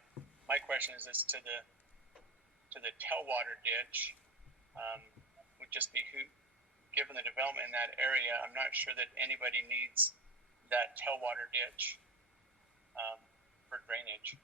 My question is as to the tailwater ditch, would just be given the development in that area, I'm not sure that anybody needs that tailwater ditch for drainage.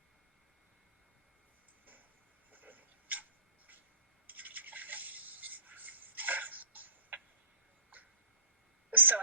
So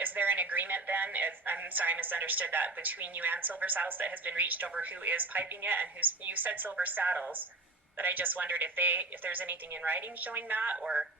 is there an agreement then, I'm sorry, I misunderstood that, between you and Silver Saddles that has been reached over who is piping it and you said Silver Saddles, but I just wondered if there's anything in writing showing that or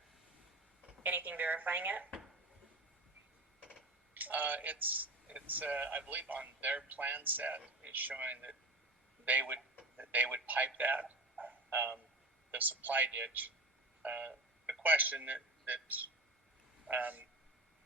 anything verifying it? It's I believe on their plan set, it's showing that they would pipe that, the supply ditch. The question that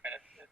and it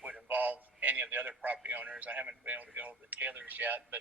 would involve any of the other property owners. I haven't been able to go to the Taylors yet, but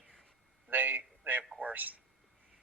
they of course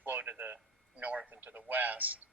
flow to the north and to the west.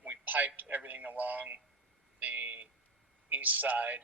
We piped everything along the east side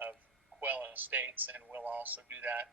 of Quail Estates, and we'll also do that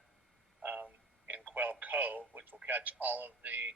in Quail Cove, which will catch all of the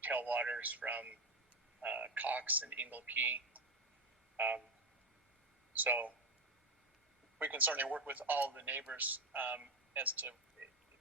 tailwaters from Cox and Ingle Key. So we can certainly work with all the neighbors as to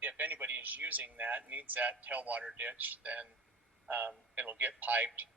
if anybody is using that, needs that tailwater ditch, then it'll get piped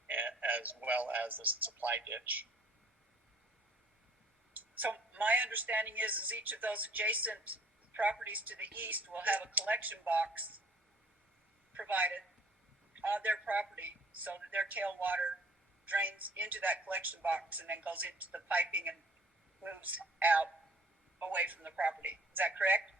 as well as the supply ditch. So my understanding is each of those adjacent properties to the east will have a collection box provided on their property so that their tailwater drains into that collection box and then goes into the piping and moves out away from the property. Is that correct?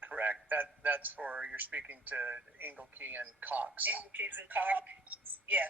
Correct. That's for, you're speaking to Ingle Key and Cox. Ingle Keys and Cox. Yes.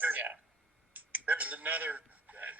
There's another,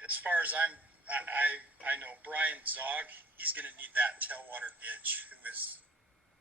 as far as I know, Brian Zog, he's going to need that tailwater ditch, who is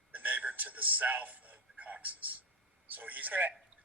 the neighbor to the south of the Coxes. So he's correct.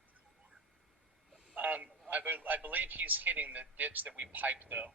I believe he's hitting the ditch that we piped, though.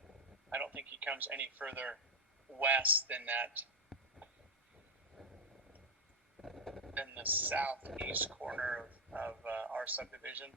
I don't think he comes any further west than the southeast corner of our subdivision.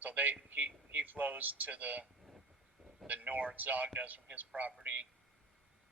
So he flows to the north, Zog does, from his property,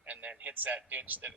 and then hits that ditch that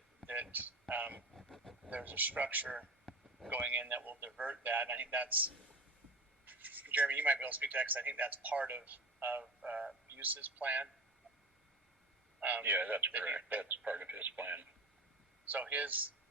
there's a structure going in that will divert that. I think that's, Jeremy, you might be able to speak to that because I think that's part of Buse's plan. Yeah, that's correct. That's part of his plan. So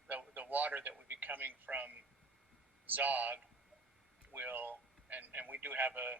the water that would be coming from Zog will, and we do have a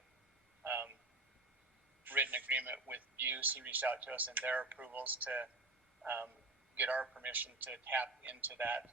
written agreement with Buse. He reached out to us and their approvals to get our permission to tap into that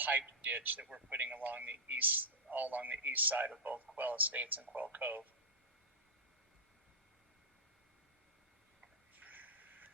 pipe ditch that we're putting all along the east side of both Quail Estates and Quail Cove.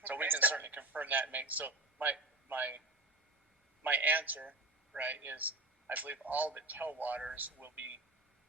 So we can certainly confirm that. So my answer, right, is I believe all the tailwaters will be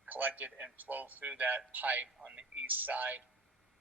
collected and flow through that pipe on the east side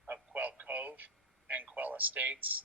of Quail Cove and Quail Estates.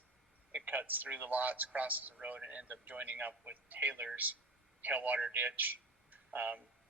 It cuts through the lots, crosses the road, and ends up joining up with Taylor's tailwater ditch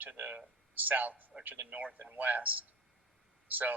to the south, or to the north and west. So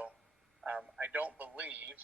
I don't believe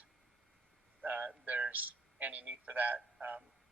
there's any need for that.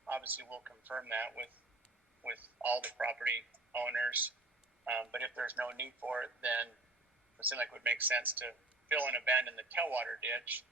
Obviously, we'll confirm that with all the property owners. But if there's no need for it, then it seems like it would make sense to fill and abandon the tailwater ditch.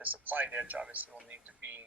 The supply ditch obviously will need to be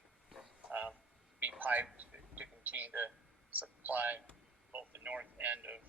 piped to continue to supply both the north end of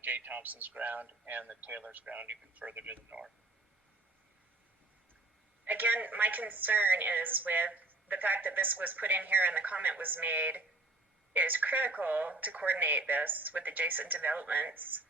Jay Thompson's ground and the Taylor's ground even further to the north. Again, my concern is with the fact that this was put in here and the comment was made. It is critical to coordinate this with adjacent developments.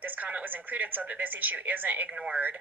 This comment was included so that this issue isn't ignored.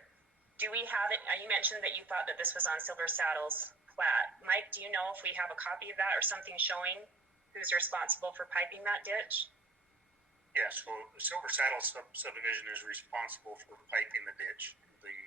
Do we have it? You mentioned that you thought that this was on Silver Saddle's plat. Mike, do you know if we have a copy of that or something showing who's responsible for piping that ditch? Yeah, so the Silver Saddle subdivision is responsible for piping the ditch. The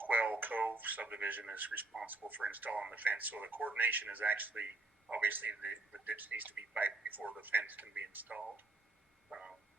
Quail Cove subdivision is responsible for installing the fence. So the coordination is actually, obviously, the ditch needs to be piped before the fence can be installed,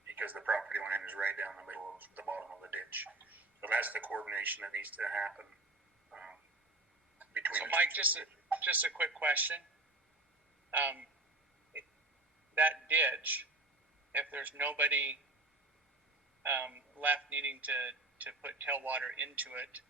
because the property line is right down the middle of the bottom of the ditch. So that's the coordination that needs to happen between. So, Mike, just a quick question. That ditch, if there's nobody left needing to put tailwater into it,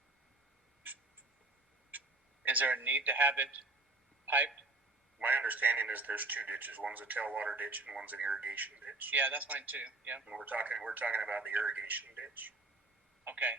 is there a need to have it piped? My understanding is there's two ditches. One's a tailwater ditch and one's an irrigation ditch. Yeah, that's mine too. Yeah. And we're talking about the irrigation ditch. Okay.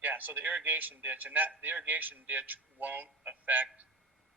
Yeah. So the irrigation ditch, and the irrigation ditch won't affect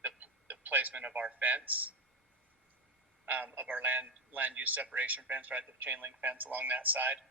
the placement of our fence, of our land use separation fence, right? The chain link fence along that side.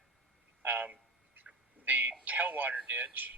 The tailwater ditch,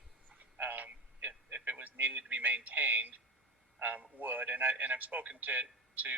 if it was needed to be maintained, would, and I've spoken to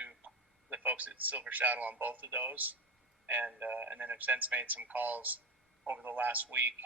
the folks at Silver Saddle on both of those, and then have since made some calls over the last week.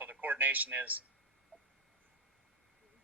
So the coordination is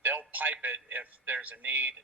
they'll pipe it if there's a need,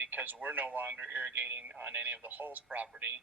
because we're no longer irrigating on any of the Holes property,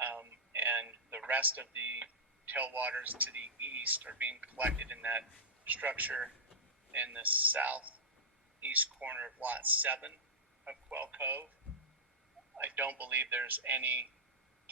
and the rest of the tailwaters to the east are being collected in that structure in the southeast corner of Lot 7 of Quail Cove. I don't believe there's any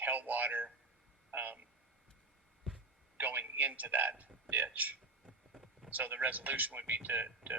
tailwater going into that ditch. So the resolution would be to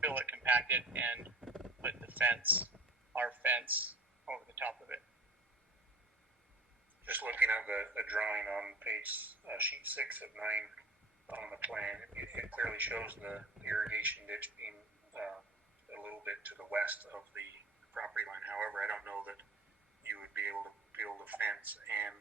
fill it, compact it, and put the fence, our fence, over the top of it. Just looking at the drawing on page sheet 6 of 9 on the plan, it clearly shows the irrigation ditch being a little bit to the west of the property line. However, I don't know that you would be able to build a fence and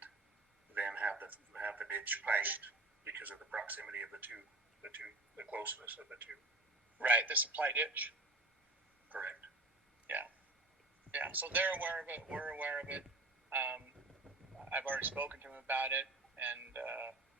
then have the ditch piped because of the proximity of the closeness of the two. Right, the supply ditch. Correct. Yeah. So they're aware of it. We're aware of it. I've already spoken to them about it, and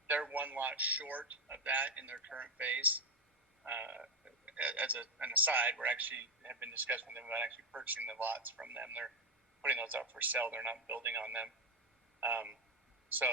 they're one lot short of that in their current phase. As an aside, we have been discussing with them about actually purchasing the lots from them. They're putting those up for sale. They're not building on them. So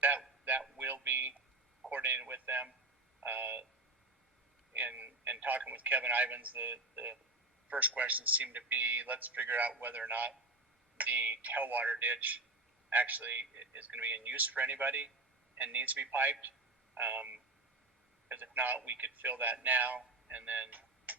that will be coordinated with them. In talking with Kevin Ivins, the first question seemed to be, let's figure out whether or not the tailwater ditch actually is going to be in use for anybody and needs to be piped. Because if not, we could fill that now, and then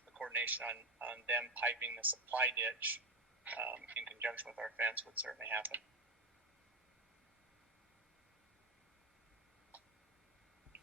the coordination on them piping the supply ditch in conjunction with our fence would certainly happen.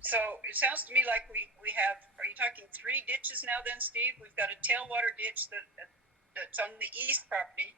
So it sounds to me like we have, are you talking 3 ditches now then, Steve? We've got a tailwater ditch that's on the east property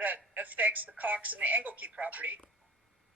that affects the Cox and the Engelke property.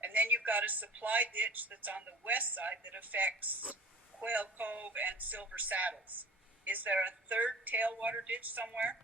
And then you've got a supply ditch that's on the west side that affects Quail, Cove, and Silver Saddles. Is there a 3rd tailwater ditch somewhere?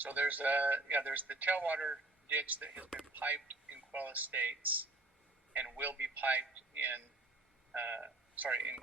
So there's the tailwater ditch that has been piped in Quail Estates and will be piped in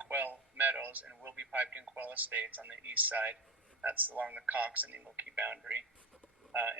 Quail Meadows and will be piped in Quail Estates on the east side. That's along the Cox and Engelke boundary.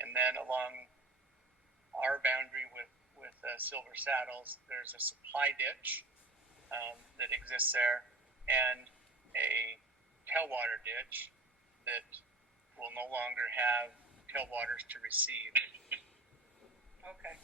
And then along our boundary with Silver Saddles, there's a supply ditch that exists there and a tailwater ditch that will no longer have tailwaters to receive. Okay.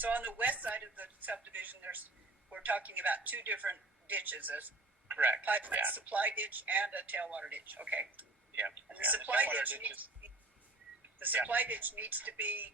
So on the west side of the subdivision, we're talking about 2 different ditches, Correct. A supply ditch and a tailwater ditch. Okay. Yeah. And the supply ditch needs to be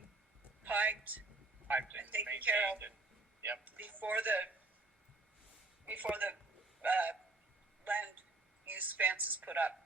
piped and taken care of before the land use fence is put up.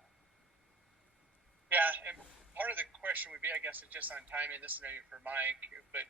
Yeah, and part of the question would be, I guess, it's just on timing. This is maybe for Mike, but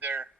their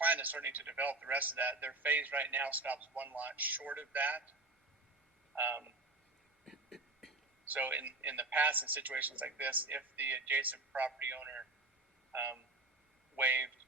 plan is certainly to develop the rest of that. Their phase right now stops 1 lot short of that. So in the past, in situations like this, if the adjacent property owner waived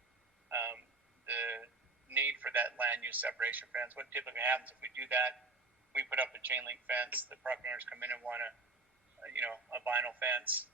the need for that land use separation fence, what typically happens if we do that, we put up a chain link fence, the property owners come in and want a vinyl fence.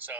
So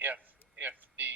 if the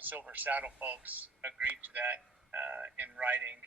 Silver Saddle folks agreed to that in writing,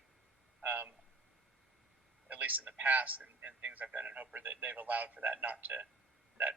at least in the past, and things I've done in Hoofer, that they've allowed for that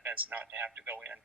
fence not to have to go in.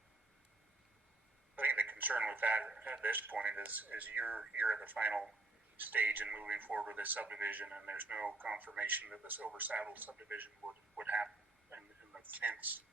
I think the concern with that at this point is you're at the final stage in moving forward with this subdivision, and there's no confirmation that the Silver Saddle subdivision would happen. And the fence,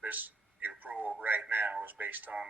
your approval right now is based on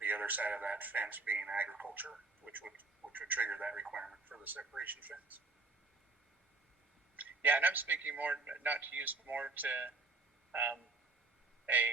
the other side of that fence being agriculture, which would trigger that requirement for the separation fence. Yeah, and I'm speaking more, not to use more to a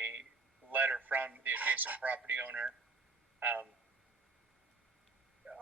letter from the adjacent property owner,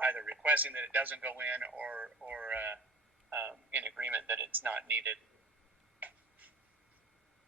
either requesting that it doesn't go in or in agreement that it's not needed.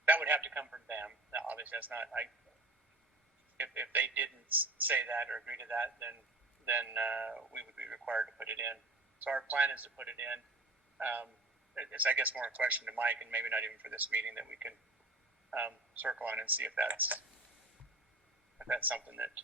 That would have to come from them. Now, obviously, that's not. If they didn't say that or agree to that, then we would be required to put it in. So our plan is to put it in. It's, I guess, more a question to Mike, and maybe not even for this meeting, that we can circle on and see if that's something that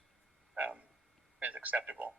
is acceptable.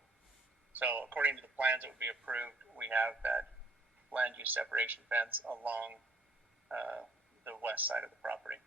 So according to the plans that would be approved, we have that land use separation fence along the west side of the property.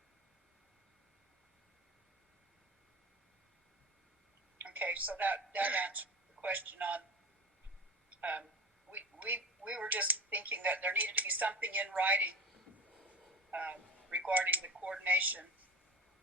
Okay, so that answers the question on. We were just thinking that there needed to be something in writing regarding the coordination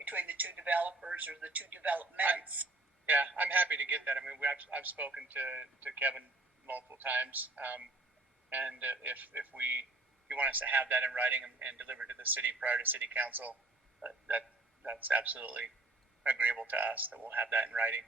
between the 2 developers or the 2 developments. Yeah, I'm happy to get that. I mean, I've spoken to Kevin multiple times, and if you want us to have that in writing and delivered to the city prior to city council, that's absolutely agreeable to us. That we'll have that in writing.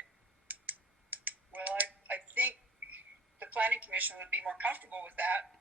Well, I think the planning commission would be more comfortable with that.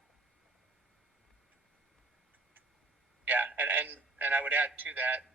Yeah, and I would add to that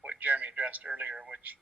what Jeremy addressed earlier, which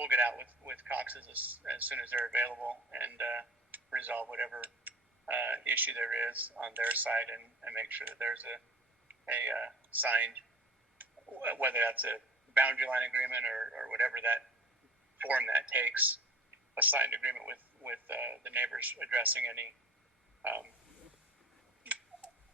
we'll get out with Cox's as soon as they're available and resolve whatever issue there is on their side and make sure that there's a signed, whether that's a boundary line agreement or whatever that form that takes, a signed agreement with the neighbors addressing any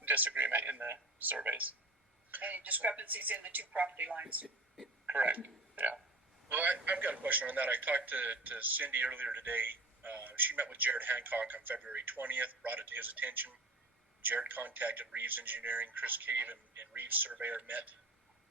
disagreement in the surveys. Any discrepancies in the 2 property lines. Correct. Yeah. Well, I've got a question on that. I talked to Cindy earlier today. She met with Jared Hancock on February 20th, brought it to his attention. Jared contacted Reeves Engineering, Chris Cave, and Reeves Surveyor met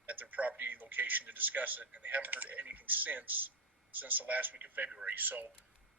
at their property location to discuss it, and they haven't heard anything since the last week of February. So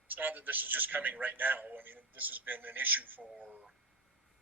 it's not that this is just coming right now. I mean, this has been an issue for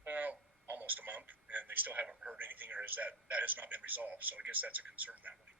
well, almost a month, and they still haven't heard anything, or that has not been resolved. So I guess that's a concern that way.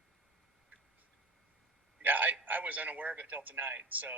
Yeah, I was unaware of it till tonight, so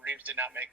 Reeves did not make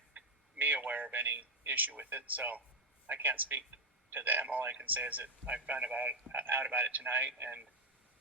me aware of any issue with it, so I can't speak to them. All I can say is that I found out about it tonight, and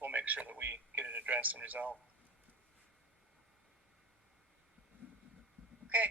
we'll make sure that we get it addressed and resolved. Okay.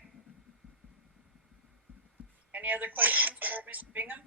Any other questions for Mr. Bingham?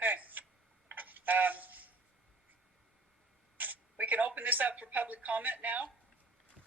Okay. We can open this up for public comment now.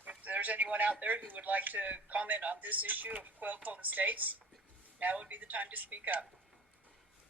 If there's anyone out there who would like to comment on this issue of Quail Cove Estates, now would be the time to speak up.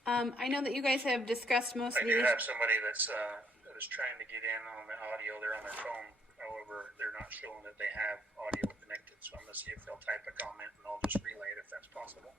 I know that you guys have discussed most I of do these. have somebody that is trying to get in on the audio. They're on their phone. However, they're not showing that they have audio connected. So I'm going to see if they'll type a comment, and I'll just relay it if that's possible.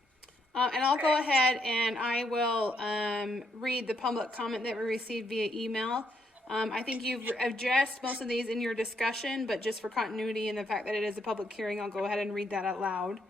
And I'll go ahead and I will read the public comment that we received via email. I think you've addressed most of these in your discussion, but just for continuity and the fact that it is a public hearing, I'll go ahead and read that out loud.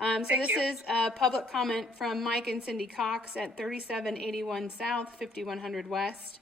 So this is a public comment from Mike and Cindy Cox at 3781 South, 5100 West.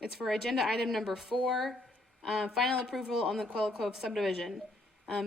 It's for agenda item number 4, final approval on the Quail Cove subdivision.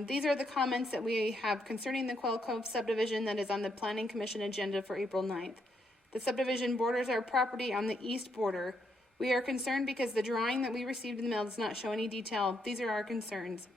These are the comments that we have concerning the Quail Cove subdivision that is on the Planning Commission agenda for April 9th. The subdivision borders our property on the east border. We are concerned because the drawing that we received in the mail does not show any detail. These are our concerns.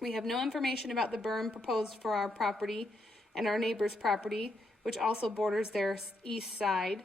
We have no information about the berm proposed for our property and our neighbor's property, which also borders their east side.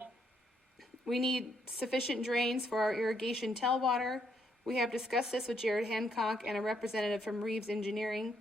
We need sufficient drains for our irrigation tailwater. We have discussed this with Jared Hancock and a representative from Reeves Engineering.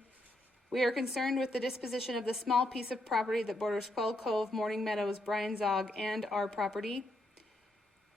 We are concerned with the disposition of the small piece of property that borders Quail Cove, Morning Meadows, Bryan Zog, and our property.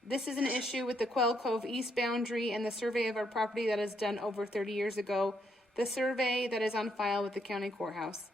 This is an issue with the Quail Cove east boundary and the survey of our property that is done over 30 years ago, the survey that is on file with the county courthouse.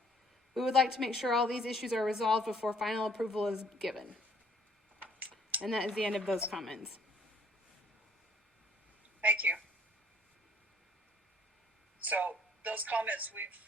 We would like to make sure all these issues are resolved before final approval is given. And that is the end of those comments. Thank you. So those comments we've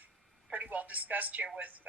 pretty well discussed here with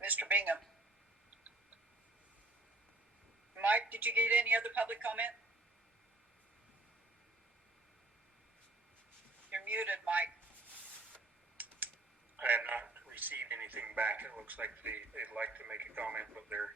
Mr. Bingham. Mike, did you get any other public comment? You're muted, Mike. I have not received anything back. It looks like they'd like to make a comment, but they're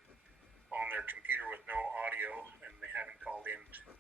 on their computer with no audio, and they haven't called in to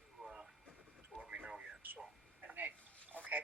let me know yet. So. Okay.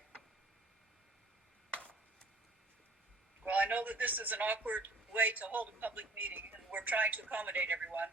Well, I know that this is an awkward way to hold a public meeting, and we're trying to accommodate everyone.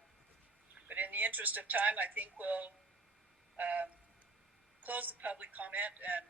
But in the interest of time, I think we'll close the public comment and.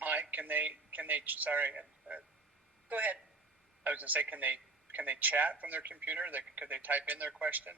Mike, can they? Sorry. Go ahead. I was gonna say, can they chat from their computer? Could they type in their question?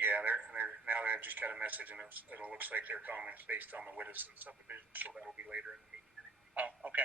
Yeah, they're now they've just got a message, and it looks like their comments based on the Widdowson subdivision, so that'll be later in the meeting. Oh, okay.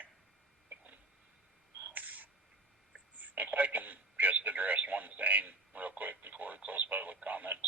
If I can just address one thing real quick before we close public comment.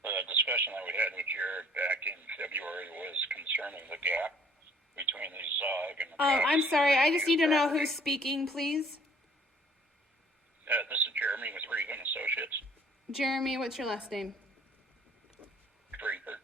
The discussion that we had with Jared back in February was concerning the gap between the Zog and the I'm sorry, I just need to know who's speaking, please. This is Jeremy with Regan Associates. Jeremy, what's your last name? Draper.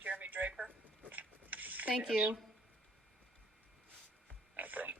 Jeremy Draper. Thank you. No problem.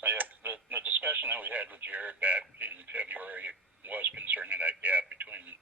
So yeah, the discussion that we had with Jared back in February was concerning that gap between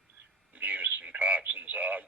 Buse and Cox and Zog.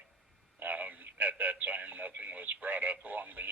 At that time, nothing was brought up along the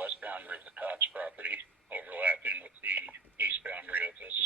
west boundary of the Cox property, overlapping with the east boundary of this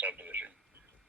subdivision.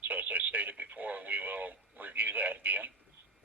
So as I stated before, we will review that again.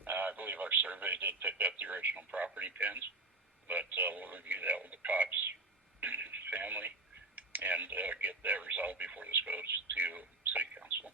I believe our survey did pick up the original property pins, but we'll review that with the Cox family and get that resolved before this goes to City Council.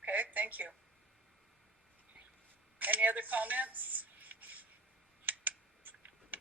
Okay, thank you. Any other comments?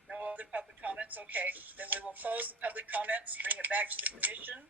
No other public comments? Okay, then we will close the public comments, bring it back to the commission.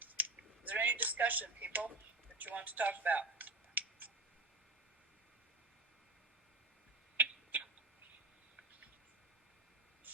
Is there any discussion, people, that you want to talk about?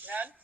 None?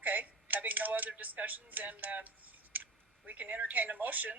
Okay, having no other discussions, and we can entertain a motion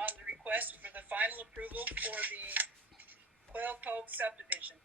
on the request for the final approval for the Quail Cove subdivision.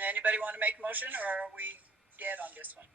Anybody want to make a motion, or are we dead on this one?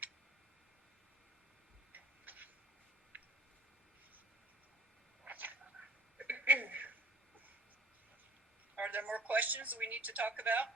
Are there more questions we need to talk about?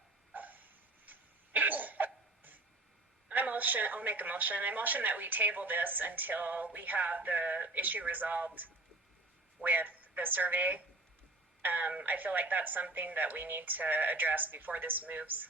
I'll make a motion. I motion that we table this until we have the issue resolved with the survey. I feel like that's something that we need to address before this moves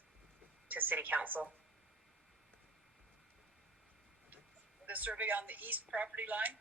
to city council. The survey on the east property line?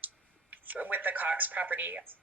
With the Cox property, yes.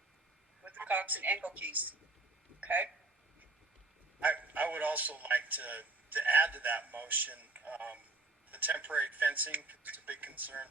With the Cox and Engelkeys. Okay. I would also like to add to that motion, the temporary fencing is a big concern,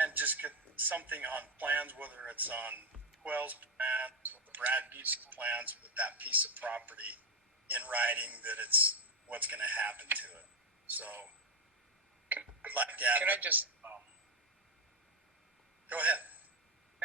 and just something on plans, whether it's on Quail's plans or Brad Buse's plans with that piece of property in writing that it's what's going to happen to it. So I'd like to add. Can I just go ahead?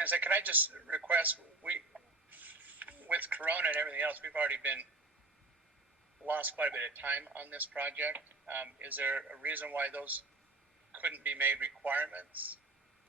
Can I just request, with Corona and everything else, we've already lost quite a bit of time on this project. Is there a reason why those couldn't be made requirements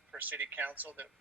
for city council that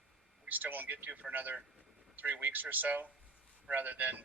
we still won't get to for another 3 weeks or so, rather than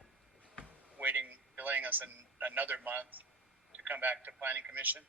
delaying us another month to come back to planning commission?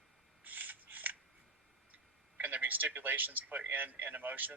Can there be stipulations put in a motion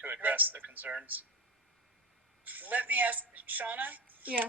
to address the concerns? Let me ask Shauna. Yeah.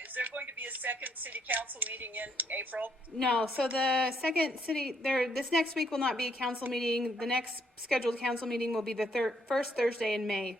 Is there going to be a second city council meeting in April? No, so the second this next week will not be a council meeting. The next scheduled council meeting will be the first Thursday in May.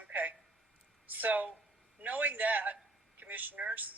Okay. So, knowing that, commissioners,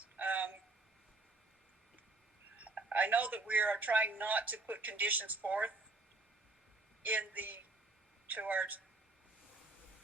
I know that we are trying not to put conditions forth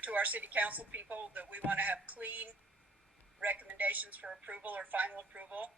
to our city council people, that we want to have clean recommendations for approval or final approval.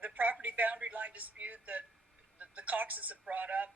The property boundary line dispute that the Coxes have brought up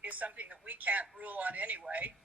is something that we can't rule on anyway,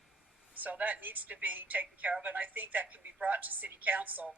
so that needs to be taken care of, and I think that can be brought to city council.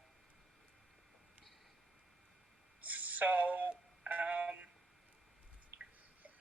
So,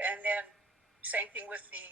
and then same thing with the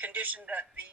condition that the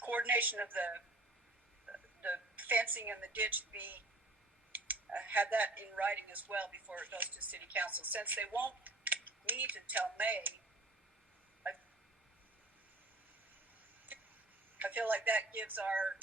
coordination of the fencing and the ditch be had that in writing as well before it goes to city council. Since they won't meet until May, I feel like that gives our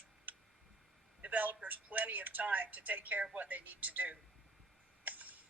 developers plenty of time to take care of what they need to do.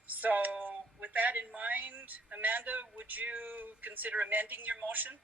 So with that in mind, Amanda, would you consider amending your motion?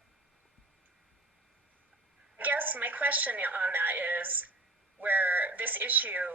Yes, my question on that is where this issue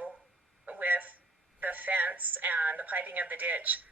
with the fence and the piping of the ditch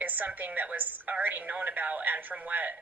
is something that was already known about, and from what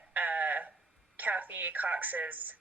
Kathy Cox's,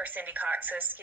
or Cindy Cox's,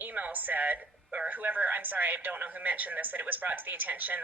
email said, or whoever, I'm sorry, I don't know who mentioned this, that it was brought to the attention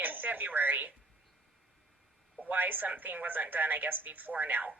in February why something wasn't done, I guess, before now.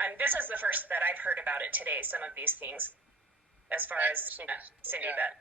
And this is the first that I've heard about it today, some of these things, as far as Cindy, yeah. but.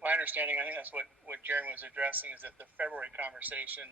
My understanding, I think that's what Jeremy was addressing, is that the February conversation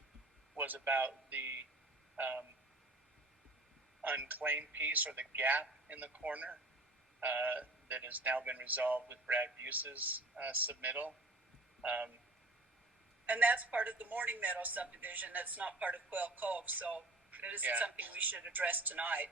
was about the unclaimed piece, or the gap in the corner, that has now been resolved with Brad Buse's submittal. And that's part of the Morning Meadow subdivision. That's not part of Quail Cove, so it isn't something we should address tonight.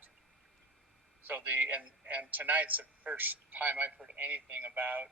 So and tonight's the first time I've heard anything about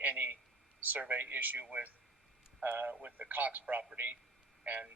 any survey issue with the Cox property, and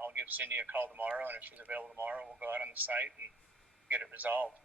I'll give Cindy a call tomorrow, and if she's available tomorrow, we'll go out on the site and get it resolved.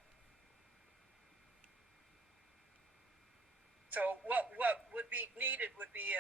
So what would be needed would be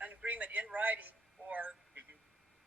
an agreement in writing, or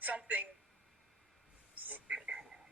something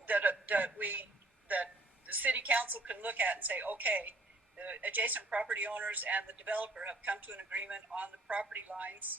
that the city council can look at and say, okay, the adjacent property owners and the developer have come to an agreement on the property lines,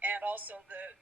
and also the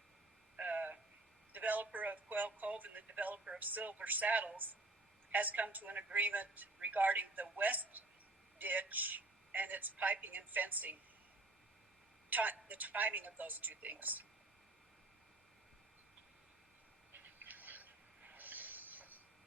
developer of Quail Cove and the developer of Silver Saddles has come to an agreement regarding the west ditch and its piping and fencing. The timing of those two things.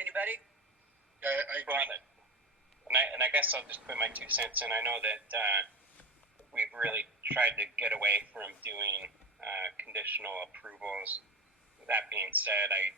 Anybody? I agree. And I guess I'll just put my 2 cents in. I know that we've really tried to get away from doing conditional approvals. That being said, I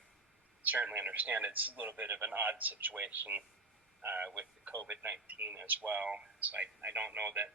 certainly understand it's a little bit of an odd situation with the COVID-19 as well. So I don't know that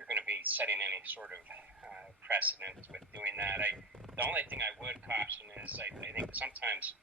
you're going to be setting any sort of precedent with doing that. The only thing I would caution is I think sometimes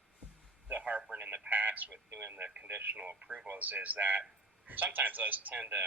the heartburn in the past with doing the conditional approvals is that sometimes those tend to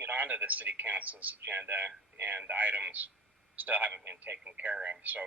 get onto the city council's agenda and items still haven't been taken care of. So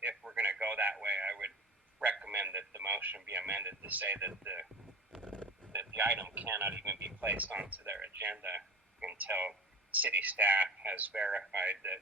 if we're going to go that way, I would recommend that the motion be amended to say that the item cannot even be placed onto their agenda until city staff has verified that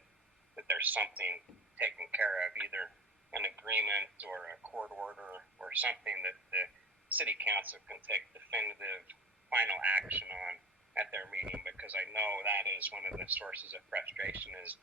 there's something taken care of, either an agreement or a court order or something that the city council can take definitive final action on at their meeting, because I know that is one of the sources of frustration is,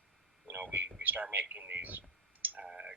we start making these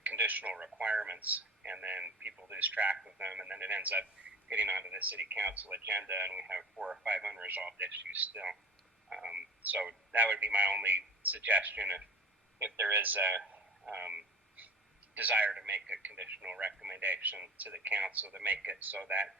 conditional requirements and then people lose track of them, and then it ends up getting onto the city council agenda and we have 4 or 5 unresolved issues still. So that would be my only suggestion if there is a desire to make a conditional recommendation to the council, to make it so that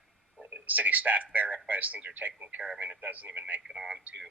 city staff verifies things are taken care of and it doesn't even make it onto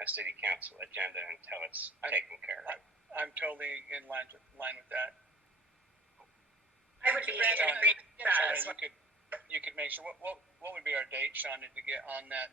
a city council agenda until it's taken care of. I'm totally in line with that. I would be in agreement with that as well. You could make sure, what would be our date, Sean, to get on that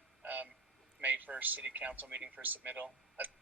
May 1st city council meeting for submittal?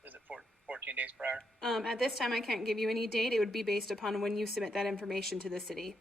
Is it 14 days prior? At this time, I can't give you any date. It would be based upon when you submit that information to the city.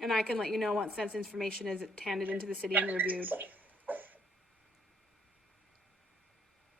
And I can let you know once that information is handed into the city and reviewed.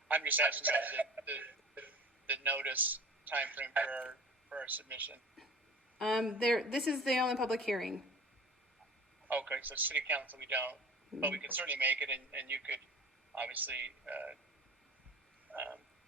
I'm just asking about the notice timeframe for our submission. This is the only public hearing. Okay, so city council we don't, but we could certainly make it, and you could obviously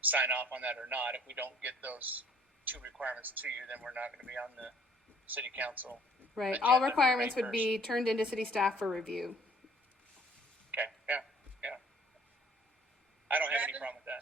sign off on that or not. If we don't get those 2 requirements to you, then we're not going to be on the city council. Right. All requirements would be turned into city staff for review. Okay. Yeah. I don't have any problem with that.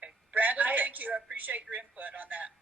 Okay. Brandon, thank you. I appreciate your input on that.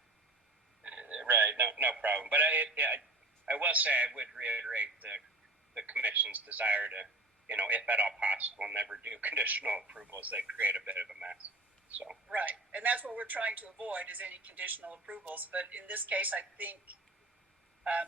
Right. No problem. But I will say I would reiterate the commission's desire to, if at all possible, never do conditional approvals. They create a bit of a mess. So. Right, and that's what we're trying to avoid is any conditional approvals. But in this case, I think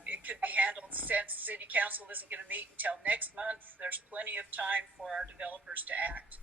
it could be handled since city council isn't going to meet until next month. There's plenty of time for our developers to act.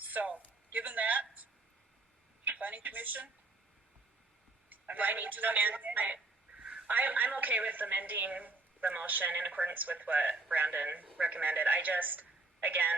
So, given that, planning commission. I'm okay with amending the motion in accordance with what Brandon recommended. Again,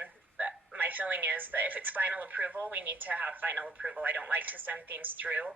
my feeling is that if it's final approval, we need to have final approval. I don't like to send things through,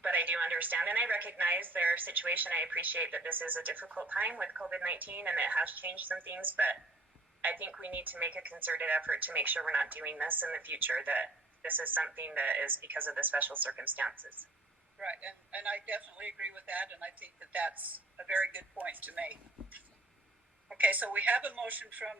but I do understand and I recognize their situation. I appreciate that this is a difficult time with COVID-19 and it has changed some things, but I think we need to make a concerted effort to make sure we're not doing this in the future, that this is something that is because of the special circumstances. Right, and I definitely agree with that, and I think that that's a very good point to make. Okay, so we have a motion from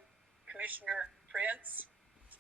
Commissioner Prince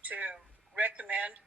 to recommend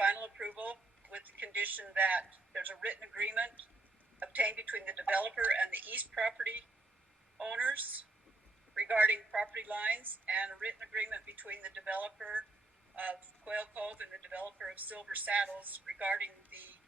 final approval with the condition that there's a written agreement obtained between the developer and the east property owners regarding property lines, and a written agreement between the developer of Quail Cove and the developer of Silver Saddles regarding the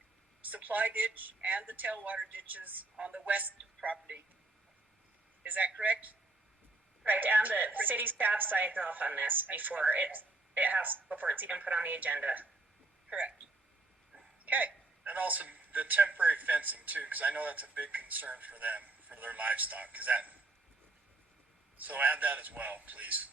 supply ditch and the tailwater ditches on the west property. Is that correct? Right, and the city staff signs off on this before it's even put on the agenda. Correct. Okay. And also the temporary fencing too, because I know that's a big concern for them, for their livestock. So add that as well, please.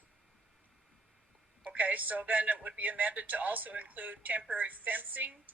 Okay, Okay, so then it would be amended to also include temporary fencing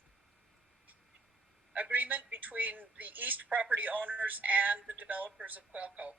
agreement between the east property owners and the developers of Quail Cove.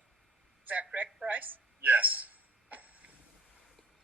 Is that correct, Bryce? Yes.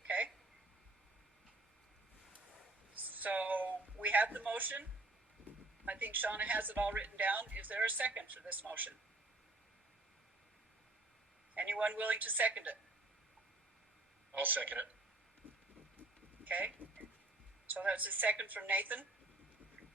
Okay. So we have the motion. I think Shauna has it all written down. Is there a second for this motion? Anyone willing to second it? I'll second it. Okay. So that's a second from Nathan.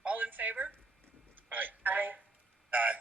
All in favor? Aye. Aye. Aye.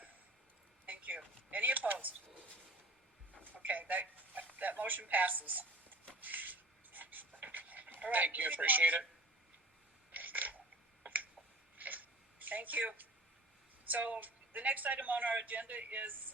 Thank you. Any opposed? Okay, that motion passes. All right, Thank you, appreciate it. Thank you. So the next item on our agenda is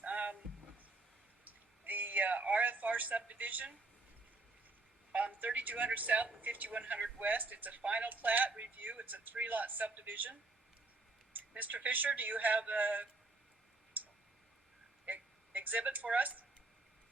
the RFR subdivision on 3200 South and 5100 West. It's a final plat review. It's a 3-lot subdivision. Mr. Fisher, do you have a exhibit for us?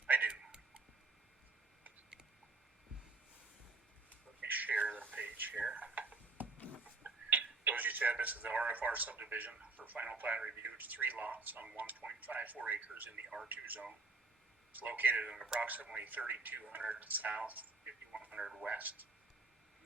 I do. Let me share the page here. So as you said, this is the RFR subdivision for final plat review. It's 3 lots on 1.54 acres in the R2 zone. It's located in approximately 3200 South, 5100 West.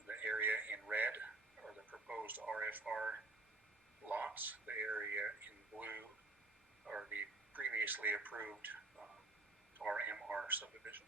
The area in red are the proposed RFR lots. The area in blue are the previously approved RMR subdivision.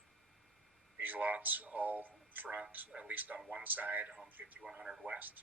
These lots all front, at least on one side, on 5100 West,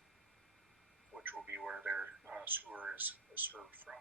which will be where their sewer is served from.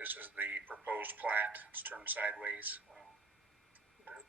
This is the proposed plat. It's turned sideways.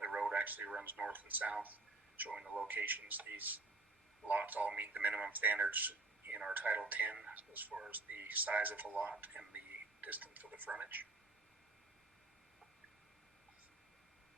The road actually runs north and south, showing the locations. These lots all meet the minimum standards in our Title 10 as far as the size of the lot and the distance of the frontage.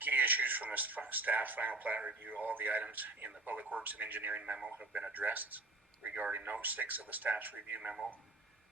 Key issues from the staff final plat review: all the items in the Public Works and Engineering memo have been addressed. Regarding note 6 of the staff's review memo,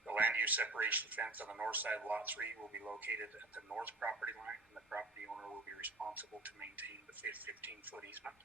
the land use separation fence on the north side of lot 3 will be located at the north property line, and the property owner will be responsible to maintain the 15-foot easement.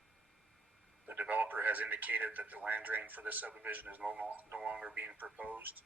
The developer has indicated that the land drain for this subdivision is no longer being proposed,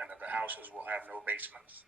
and that the houses will have no basements.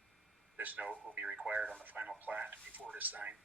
This note will be required on the final plat before it is signed.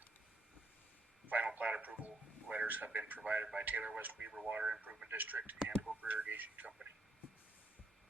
Final plat approval letters have been provided by Taylor West Weaver Water Improvement District and Hoofer Irrigation Company.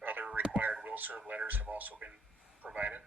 Other required will serve letters have also been provided.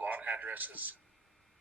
Lot addresses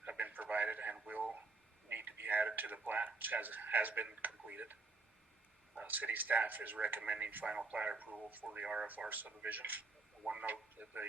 have been provided and will need to be added to the plat, which has been completed. City staff is recommending final plat approval for the RFR subdivision. One note that the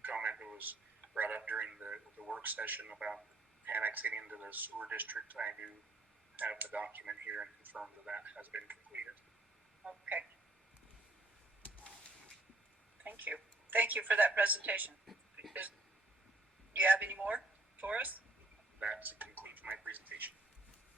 comment that was brought up during the work session about annexing into the sewer district, I do have the document here and confirm that has been completed. Okay. Thank you. Thank you for that presentation. Do you have any more for us? That concludes my presentation.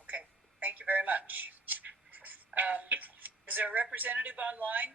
Okay. Thank you very much. Is there a representative online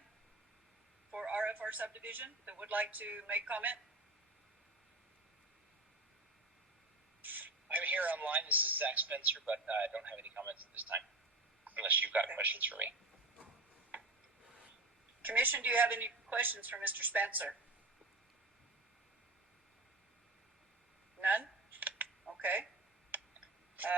for RFR subdivision that would like to make comment? I'm here online. This is Zach Spencer, but I don't have any comments at this time, unless you've got questions for me. Commission, do you have any questions for Mr. Spencer? None? Okay.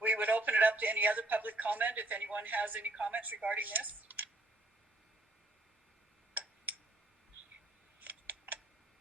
We would open it up to any other public comment if anyone has any comments regarding this.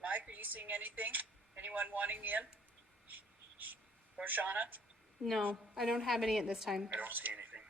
Mike, are you seeing anything? Anyone wanting in? Or Shauna? No, I don't have any at this time. I don't see anything.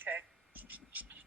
Okay.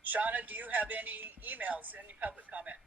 Shauna, do you have any emails, any public comment?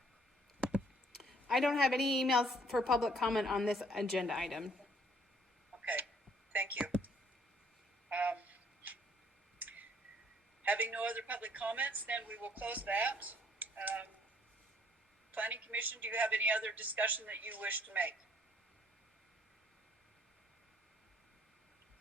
I don't have any emails for public comment on this agenda item. Okay, thank you. Having no other public comments, then we will close that. Planning Commission, do you have any other discussion that you wish to make?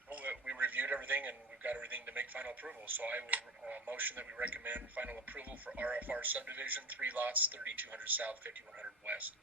Well, we reviewed everything and we've got everything to make final approval. So I will motion that we recommend final approval for RFR subdivision, 3 lots, 3200 South, 5100 West.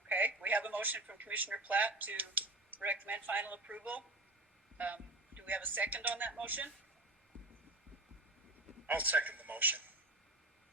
Okay, we have a motion from Commissioner Plat to recommend final approval. Do we have a second on that motion? I'll second the motion.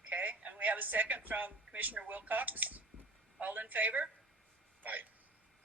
Okay, and we have a second from Commissioner Wilcox. All in favor? Aye.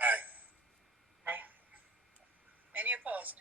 Aye. Any opposed?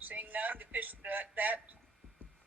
Seeing none, that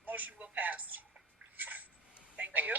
motion will pass. Thank you.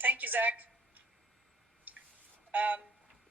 Thank you, Zach.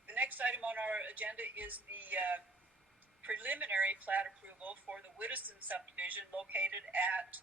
The next item on our agenda is the preliminary plat approval for the Widdowson subdivision located at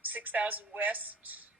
6,000 West,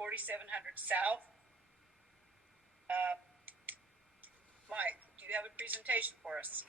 4,700 South. Mike, do you have a presentation for us?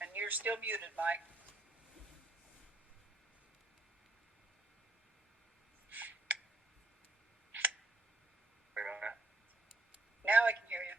And you're still muted, Mike. Now I can hear you.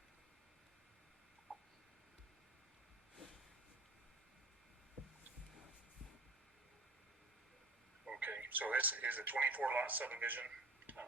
Okay, so this is a 24 lot subdivision,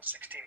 16.1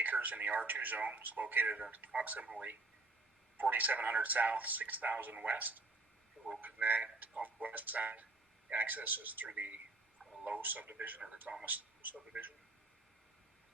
acres in the R2 zone. It's located at approximately 4,700 south, 6,000 west. It will connect on the west side. Access is through the Low subdivision or the Thomas subdivision.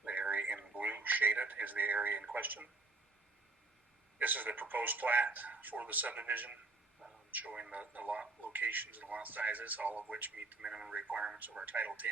The area in blue shaded is the area in question. This is the proposed plat for the subdivision, showing the lot locations and lot sizes, all of which meet the minimum requirements of our Title 10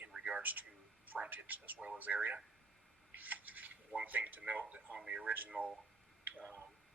in regards to frontage as well as area. One thing to note, on the original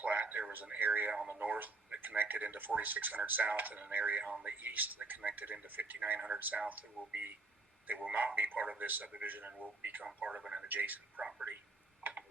plat, there was an area on the north that connected into 4,600 south and an area on the east that connected into 5,900 south. They will not be part of this subdivision and will become part of an adjacent property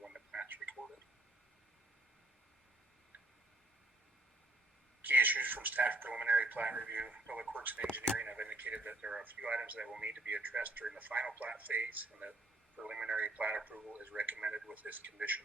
when the plat's recorded. Key issues from staff preliminary plat review. Public Works and Engineering have indicated that there are a few items that will need to be addressed during the final plat phase, and that preliminary plat approval is recommended with this condition.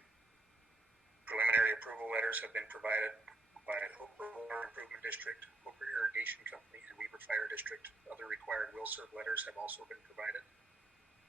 Preliminary approval letters have been provided by Hoofer Water Improvement District, Hoofer Irrigation Company, and Weaver Fire District. Other required will serve letters have also been provided.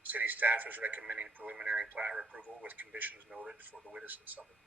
City staff is recommending preliminary plat approval with conditions noted for the Widdowson subdivision.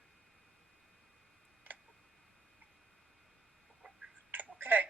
Okay.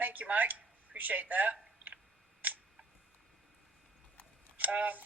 Thank you, Mike. Appreciate that.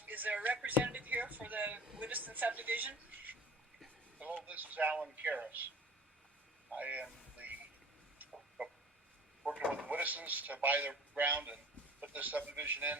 Is there a representative here for the Widdowson subdivision? Hello, this is Alan Karras. I am working with the Widdowsons to buy their ground and put this subdivision in.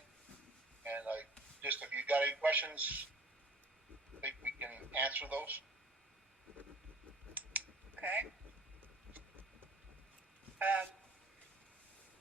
And if you got any questions, I think we can answer those. Okay.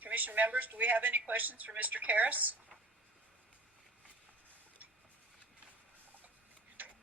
Commission members, do we have any questions for Mr. Karras?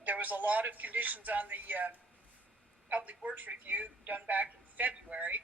There was a lot of conditions on the Public Works review done back in February,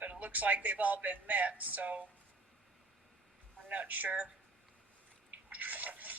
but it looks like they've all been met, so I'm not sure.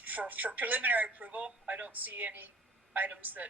For preliminary approval, I don't see any items that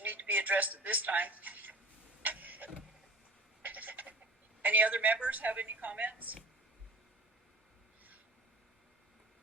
need to be addressed at this time. Any other members have any comments?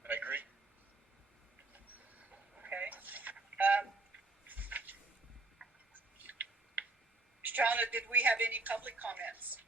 I agree. Okay. Shauna, did we have any public comments?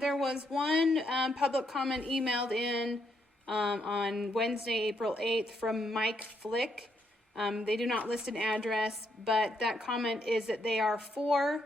There was one public comment emailed in on Wednesday, April 8th from Mike Flick. They do not list an address, but that comment is that they are for,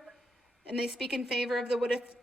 and they speak in favor of the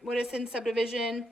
Widdowson subdivision.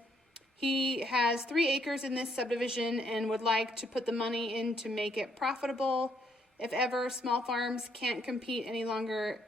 He has 3 acres in this subdivision and would like to put the money in to make it profitable. If ever small farms can't compete any longer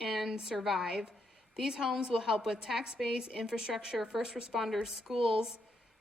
and survive, these homes will help with tax base, infrastructure, first responders, schools.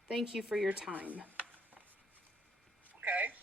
Thank you for your time. Okay.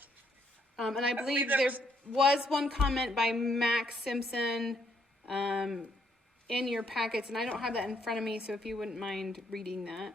And I believe there was one comment by Max Simpson in your packets, and I don't have that in front of me, so if you wouldn't mind reading that.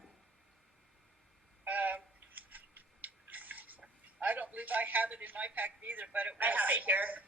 I don't believe I have it in my packet either, but it was. I have it here.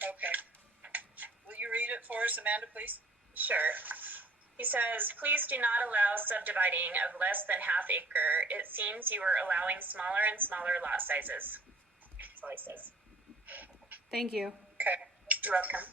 Okay. Will you read it for us, Amanda, please? Sure. He says, please do not allow subdividing of less than half acre. It seems you are allowing smaller and smaller lot sizes. That's all he says. Thank you. Okay. You're welcome.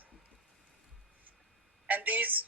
And these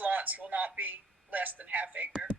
lots will not be less than half acre.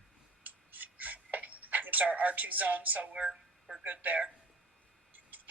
It's our R2 zone, so we're good there.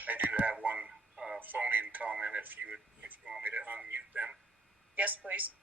I do have one phone-in comment if you want me to unmute them. Yes, please.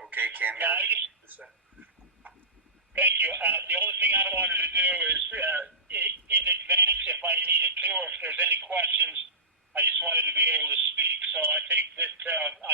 Okay, Ken. Yeah, thank you. The only thing I wanted to do is, in advance, if I needed to, or if there's any questions, I just wanted to be able to speak. So I think that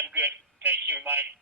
I'm good. Thank you, Mike.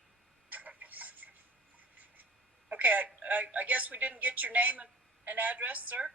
Okay, I guess we didn't get your name and address, sir.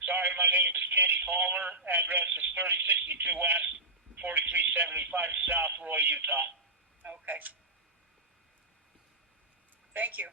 Sorry, my name is Kenny Palmer. Address is 3062 West, 4375 South, Roy, Utah. Okay. Thank you.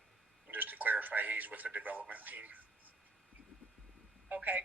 Just to clarify, he's with the development team. Okay.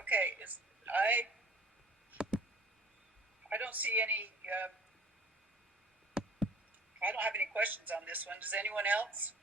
Okay, I don't see any, I don't have any questions on this one. Does anyone else?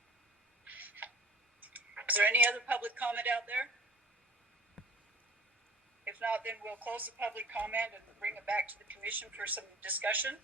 Is there any other public comment out there? If not, then we'll close the public comment and bring it back to the commission for some discussion.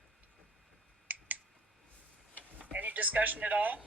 Any discussion at all?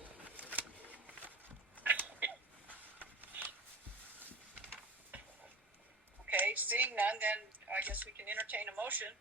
Okay, seeing none, then I guess we can entertain a motion.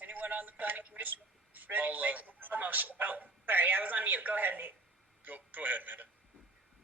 Anyone on the planning commission ready to make a motion? Oh, sorry, I was on mute. Go ahead, Nate. Go ahead, Amanda.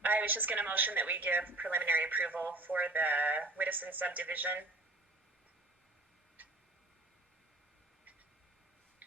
I was just going to motion that we give preliminary approval for the Widdowson subdivision.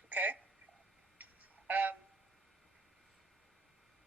Okay.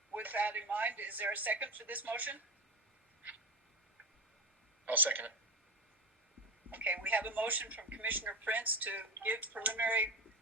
With that in mind, is there a second for this motion? I'll second it. Okay, we have a motion from Commissioner Prince to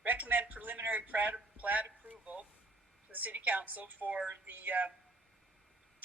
recommend preliminary plat approval to the City Council for the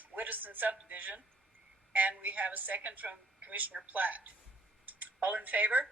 Widdowson subdivision, and we have a second from Commissioner Plat. All in favor?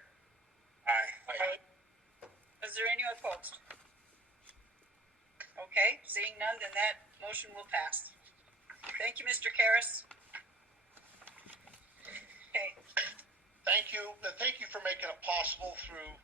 Aye. Is there any opposed? Okay, seeing none, then that motion will pass. Thank you, Mr. Karras. Okay. Thank you. Thank you for making it possible through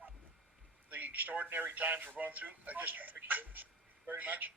the extraordinary times we're going through. I just appreciate it very much.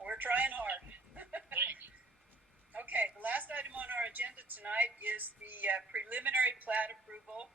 We're trying hard. Okay, the last item on our agenda tonight is the preliminary plat approval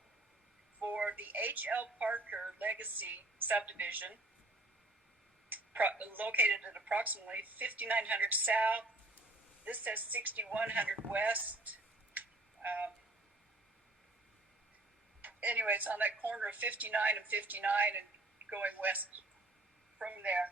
for the H.L. Parker Legacy subdivision, located at approximately 5900 South. This says 6100 West. Anyway, it's on that corner of 59 and 59 and going west from there.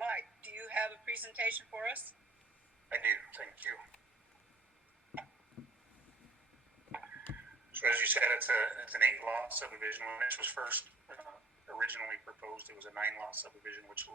Mike, do you have a presentation for us? I do, thank you. So as you said, it's an 8-lot subdivision. When this was first originally proposed, it was a 9-lot subdivision, which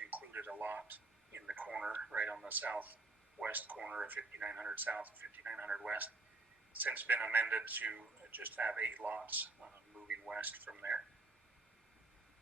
included a lot in the corner, right on the southwest corner of 5900 South and 5900 West. Since been amended to just have 8 lots moving west from there.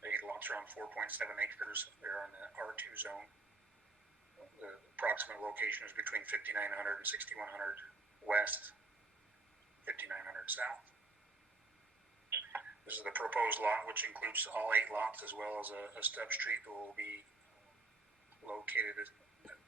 The 8 lots are on 4.7 acres. They're on the R2 zone. The approximate location is between 5900 and 6100 West, 5900 South. This is the proposed lot, which includes all 8 lots as well as a stub street that will be located at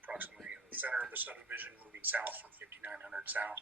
approximately in the center of the subdivision, moving south from 5900 South,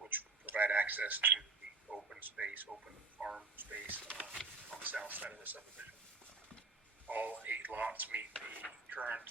which will provide access to the open farm space on the south side of the subdivision. All 8 lots meet the current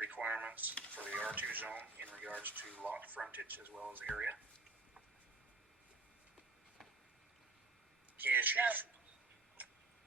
requirements for the R2 zone in regards to lot frontage as well as area. Key issues.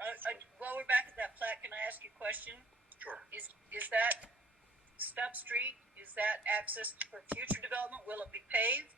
Now, while we're back at that plat, can I ask you a question? Sure. Is that stub street, is that access for future development? Will it be paved?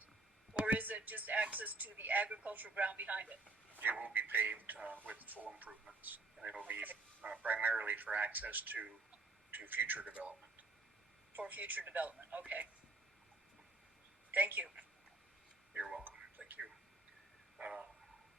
Or is it just access to the agricultural ground behind it? It will be paved with full improvements, and it'll be primarily for access to future development. For future development, okay. Thank you. You're welcome. Thank you.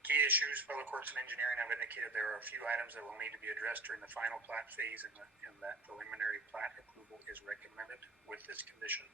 Key issues, Public Works and Engineering have indicated there are a few items that will need to be addressed during the final plat phase, and that preliminary plat approval is recommended with this condition.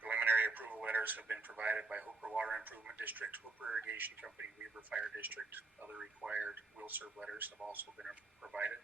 Preliminary approval letters have been provided by Hoofer Water Improvement District, Hoofer Irrigation Company, Weaver Fire District. Other required will-serve letters have also been provided.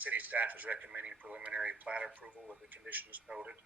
City staff is recommending preliminary plat approval with the conditions noted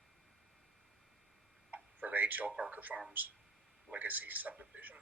for the H.L. Parker Farms Legacy Subdivision.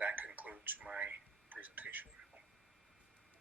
That concludes my presentation.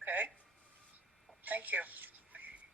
Okay. Thank you.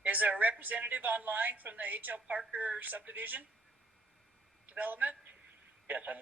Is there a representative online from the H.L. Parker Subdivision Development? Yes, I'm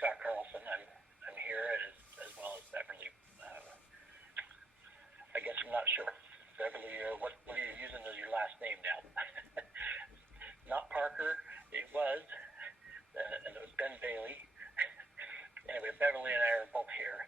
Scott Carlson. I'm here as well as Beverly. I guess I'm not sure, Beverly, what are you using as your last name now? Not Parker. It was, and it was Ben Bailey. Anyway, Beverly and I are both here.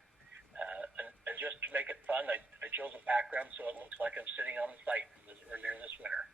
And just to make it fun, I chose a background so it looks like I'm sitting on the site earlier this winter.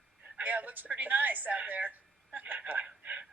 Yeah, it looks pretty nice out there.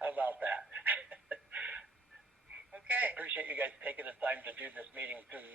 How about that? Okay. I appreciate you guys taking the time to do this meeting through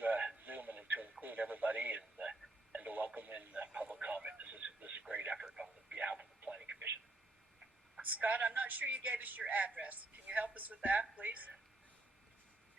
Zoom and to include everybody and to welcome in public comment. This is a great effort on behalf of the Planning Commission. Scott, I'm not sure you gave us your address. Can you help us with that, please?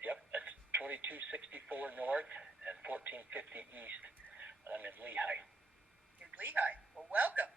Yep, it's 2264 North and 1450 East. I'm in Lehigh. In Lehigh. Well, welcome.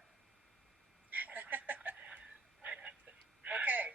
Okay.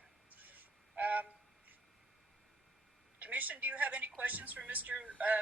Commission, do you have any questions for Mr.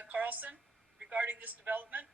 Carlson regarding this development?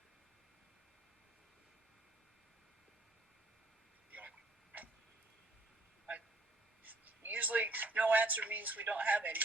Usually, no answer means we don't have any.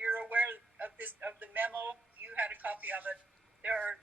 You're aware of the memo. You had a copy of it. There are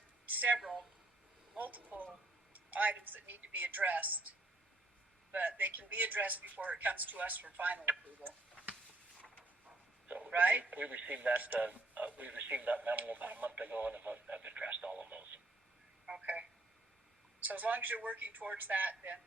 multiple items that need to be addressed, but they can be addressed before it comes to us for final approval. So right? We received that memo about a month ago, and I've addressed all of those. Okay. So as long as you're working towards that, then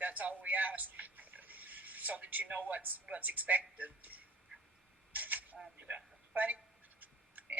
that's all we ask, so that you know what's expected.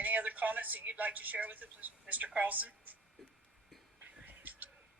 Any other comments that you'd like to share with us, Mr. Carlson?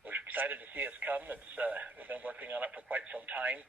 We're excited to see us come. We've been working on it for quite some time.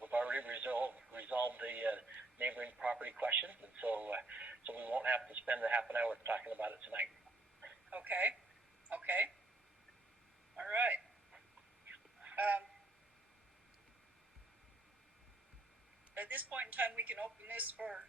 We've already resolved the neighboring property questions, and so we won't have to spend a half an hour talking about it tonight. Okay. All right. At this point in time, we can open this for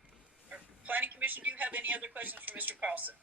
Planning Commission. Do you have any other questions for Mr. Carlson?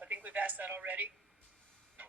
I think we've asked that already.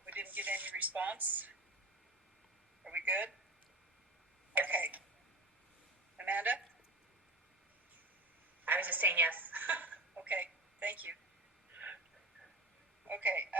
We didn't get any response. Are we good? Okay. Amanda? I was just saying yes. Okay, thank you. Okay,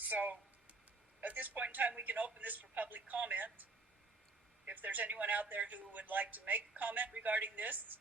so at this point in time, we can open this for public comment. If there's anyone out there who would like to make a comment regarding this.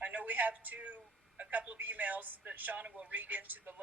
I know we have a couple of emails that Shauna will read into the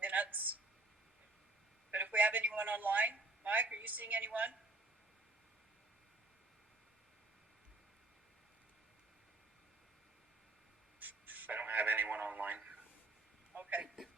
minutes. But if we have anyone online, Mike, are you seeing anyone? I don't have anyone online. Okay.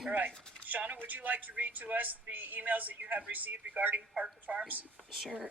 All right. Shauna, would you like to read to us the emails that you have received regarding Parker Farms? Sure.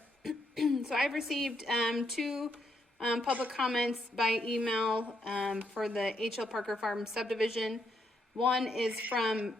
So I've received two public comments by email for the H.L. Parker Farm subdivision. One is from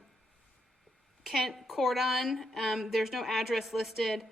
Kent Cordon. There's no address listed.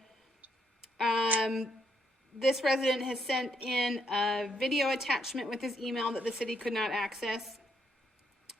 This resident has sent in a video attachment with his email that the city could not access.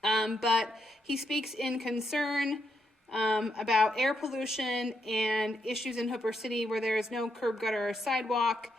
But he speaks in concern about air pollution and issues in Hooper City where there is no curb, gutter, or sidewalk,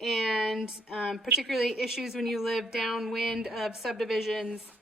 and particularly issues when you live downwind of subdivisions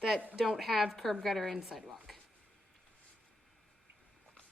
that don't have curb, gutter, and sidewalk.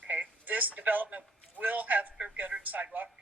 Okay, this development will have curb, gutter, and sidewalk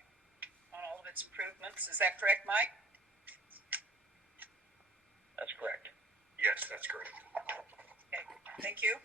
on all of its improvements. Is that correct, Mike? That's correct. Yes, that's correct. Okay, thank you.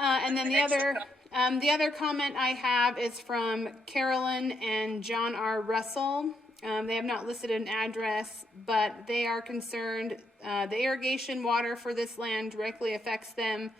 And then the other comment I have is from Carolyn and John R. Russell. They have not listed an address, but they are concerned the irrigation water for this land directly affects them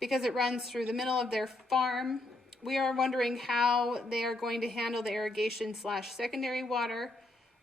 because it runs through the middle of their farm. We are wondering how they are going to handle the irrigation/secondary water.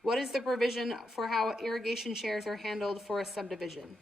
What is the provision for how irrigation shares are handled for a subdivision?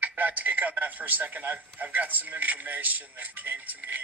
Can I take on that for a second? I've got some information that came to me.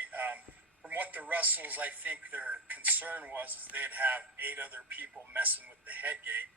From what the Russells, I think their concern was is they'd have 8 other people messing with the head gate,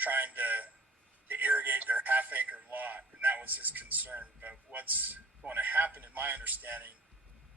trying to irrigate their half-acre lot, and that was his concern. But what's going to happen, in my understanding,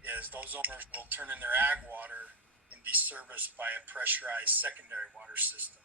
is those owners will turn in their ag water and be serviced by a pressurized secondary water system.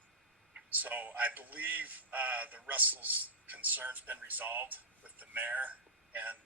So I believe the Russells' concern's been resolved with the mayor, and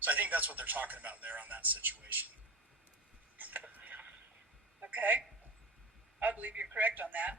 so I think that's what they're talking about there on that situation. Okay. I believe you're correct on that.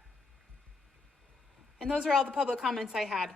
And those are all the public comments I had.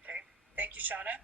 Okay. Thank you, Shauna.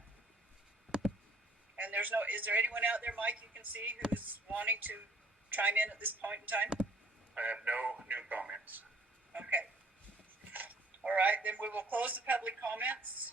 And is there anyone out there, Mike, you can see who's wanting to chime in at this point in time? I have no new comments. Okay. All right, then we will close the public comments.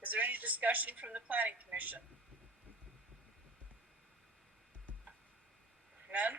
Is there any discussion from the Planning Commission? None?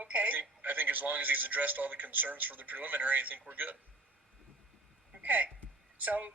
Okay. I think as long as he's addressed all the concerns for the preliminary, I think we're good. Okay. So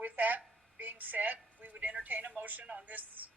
with that being said, we would entertain a motion on this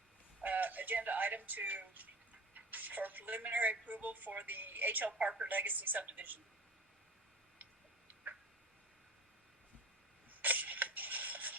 agenda item for preliminary approval for the H.L. Parker Legacy Subdivision.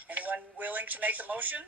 Anyone willing to make a motion?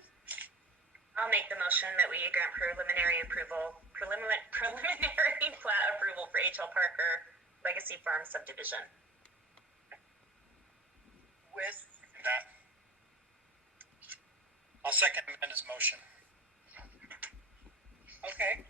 I'll make the motion that we grant preliminary plat approval for H.L. Parker Legacy Farm Subdivision. With that, I'll second Amanda's motion. Okay.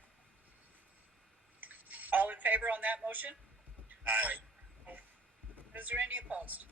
All in favor on that motion? Aye. Is there any opposed?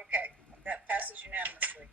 Okay, that passes unanimously.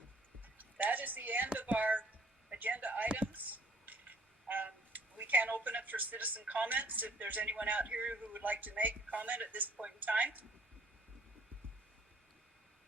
That is the end of our agenda items. We can open it for citizen comments if there's anyone out here who would like to make a comment at this point in time.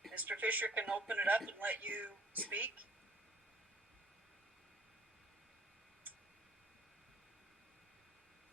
Mr. Fisher can open it up and let you speak.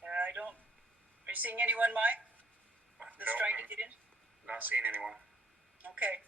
Are you seeing anyone, Mike, that's trying to get in? Not seeing anyone. Okay.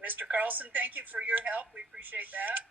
Mr. Carlson, thank you for your help. We appreciate that.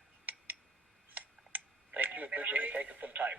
Thank you. Appreciate you taking some time.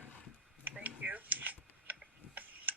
Thank you.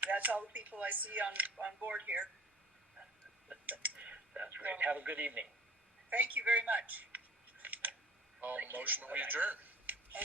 That's all the people I see on board here. That's great. Have a good evening. Thank you very much. Motion we adjourn.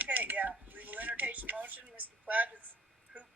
Okay, yeah, we will entertain a motion. Mr. Plat,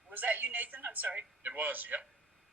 was that you, Nathan? I'm sorry. It was, yep.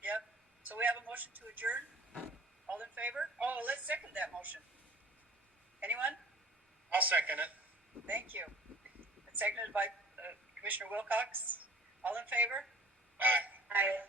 Yep. So we have a motion to adjourn. All in favor? Oh, let's second that motion. Anyone? I'll second it. Thank you. It's seconded by Commissioner Wilcox. All in favor? Aye. Aye.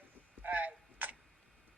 Aye.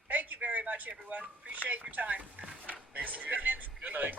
Thank you very much, everyone. Appreciate your time. Thanks for Good night.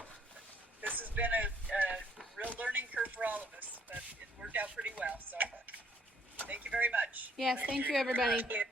This has been a real learning curve for all of us, but it worked out pretty well. So thank you very much. Yes, thank you, everybody. Good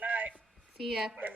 night. See ya. Good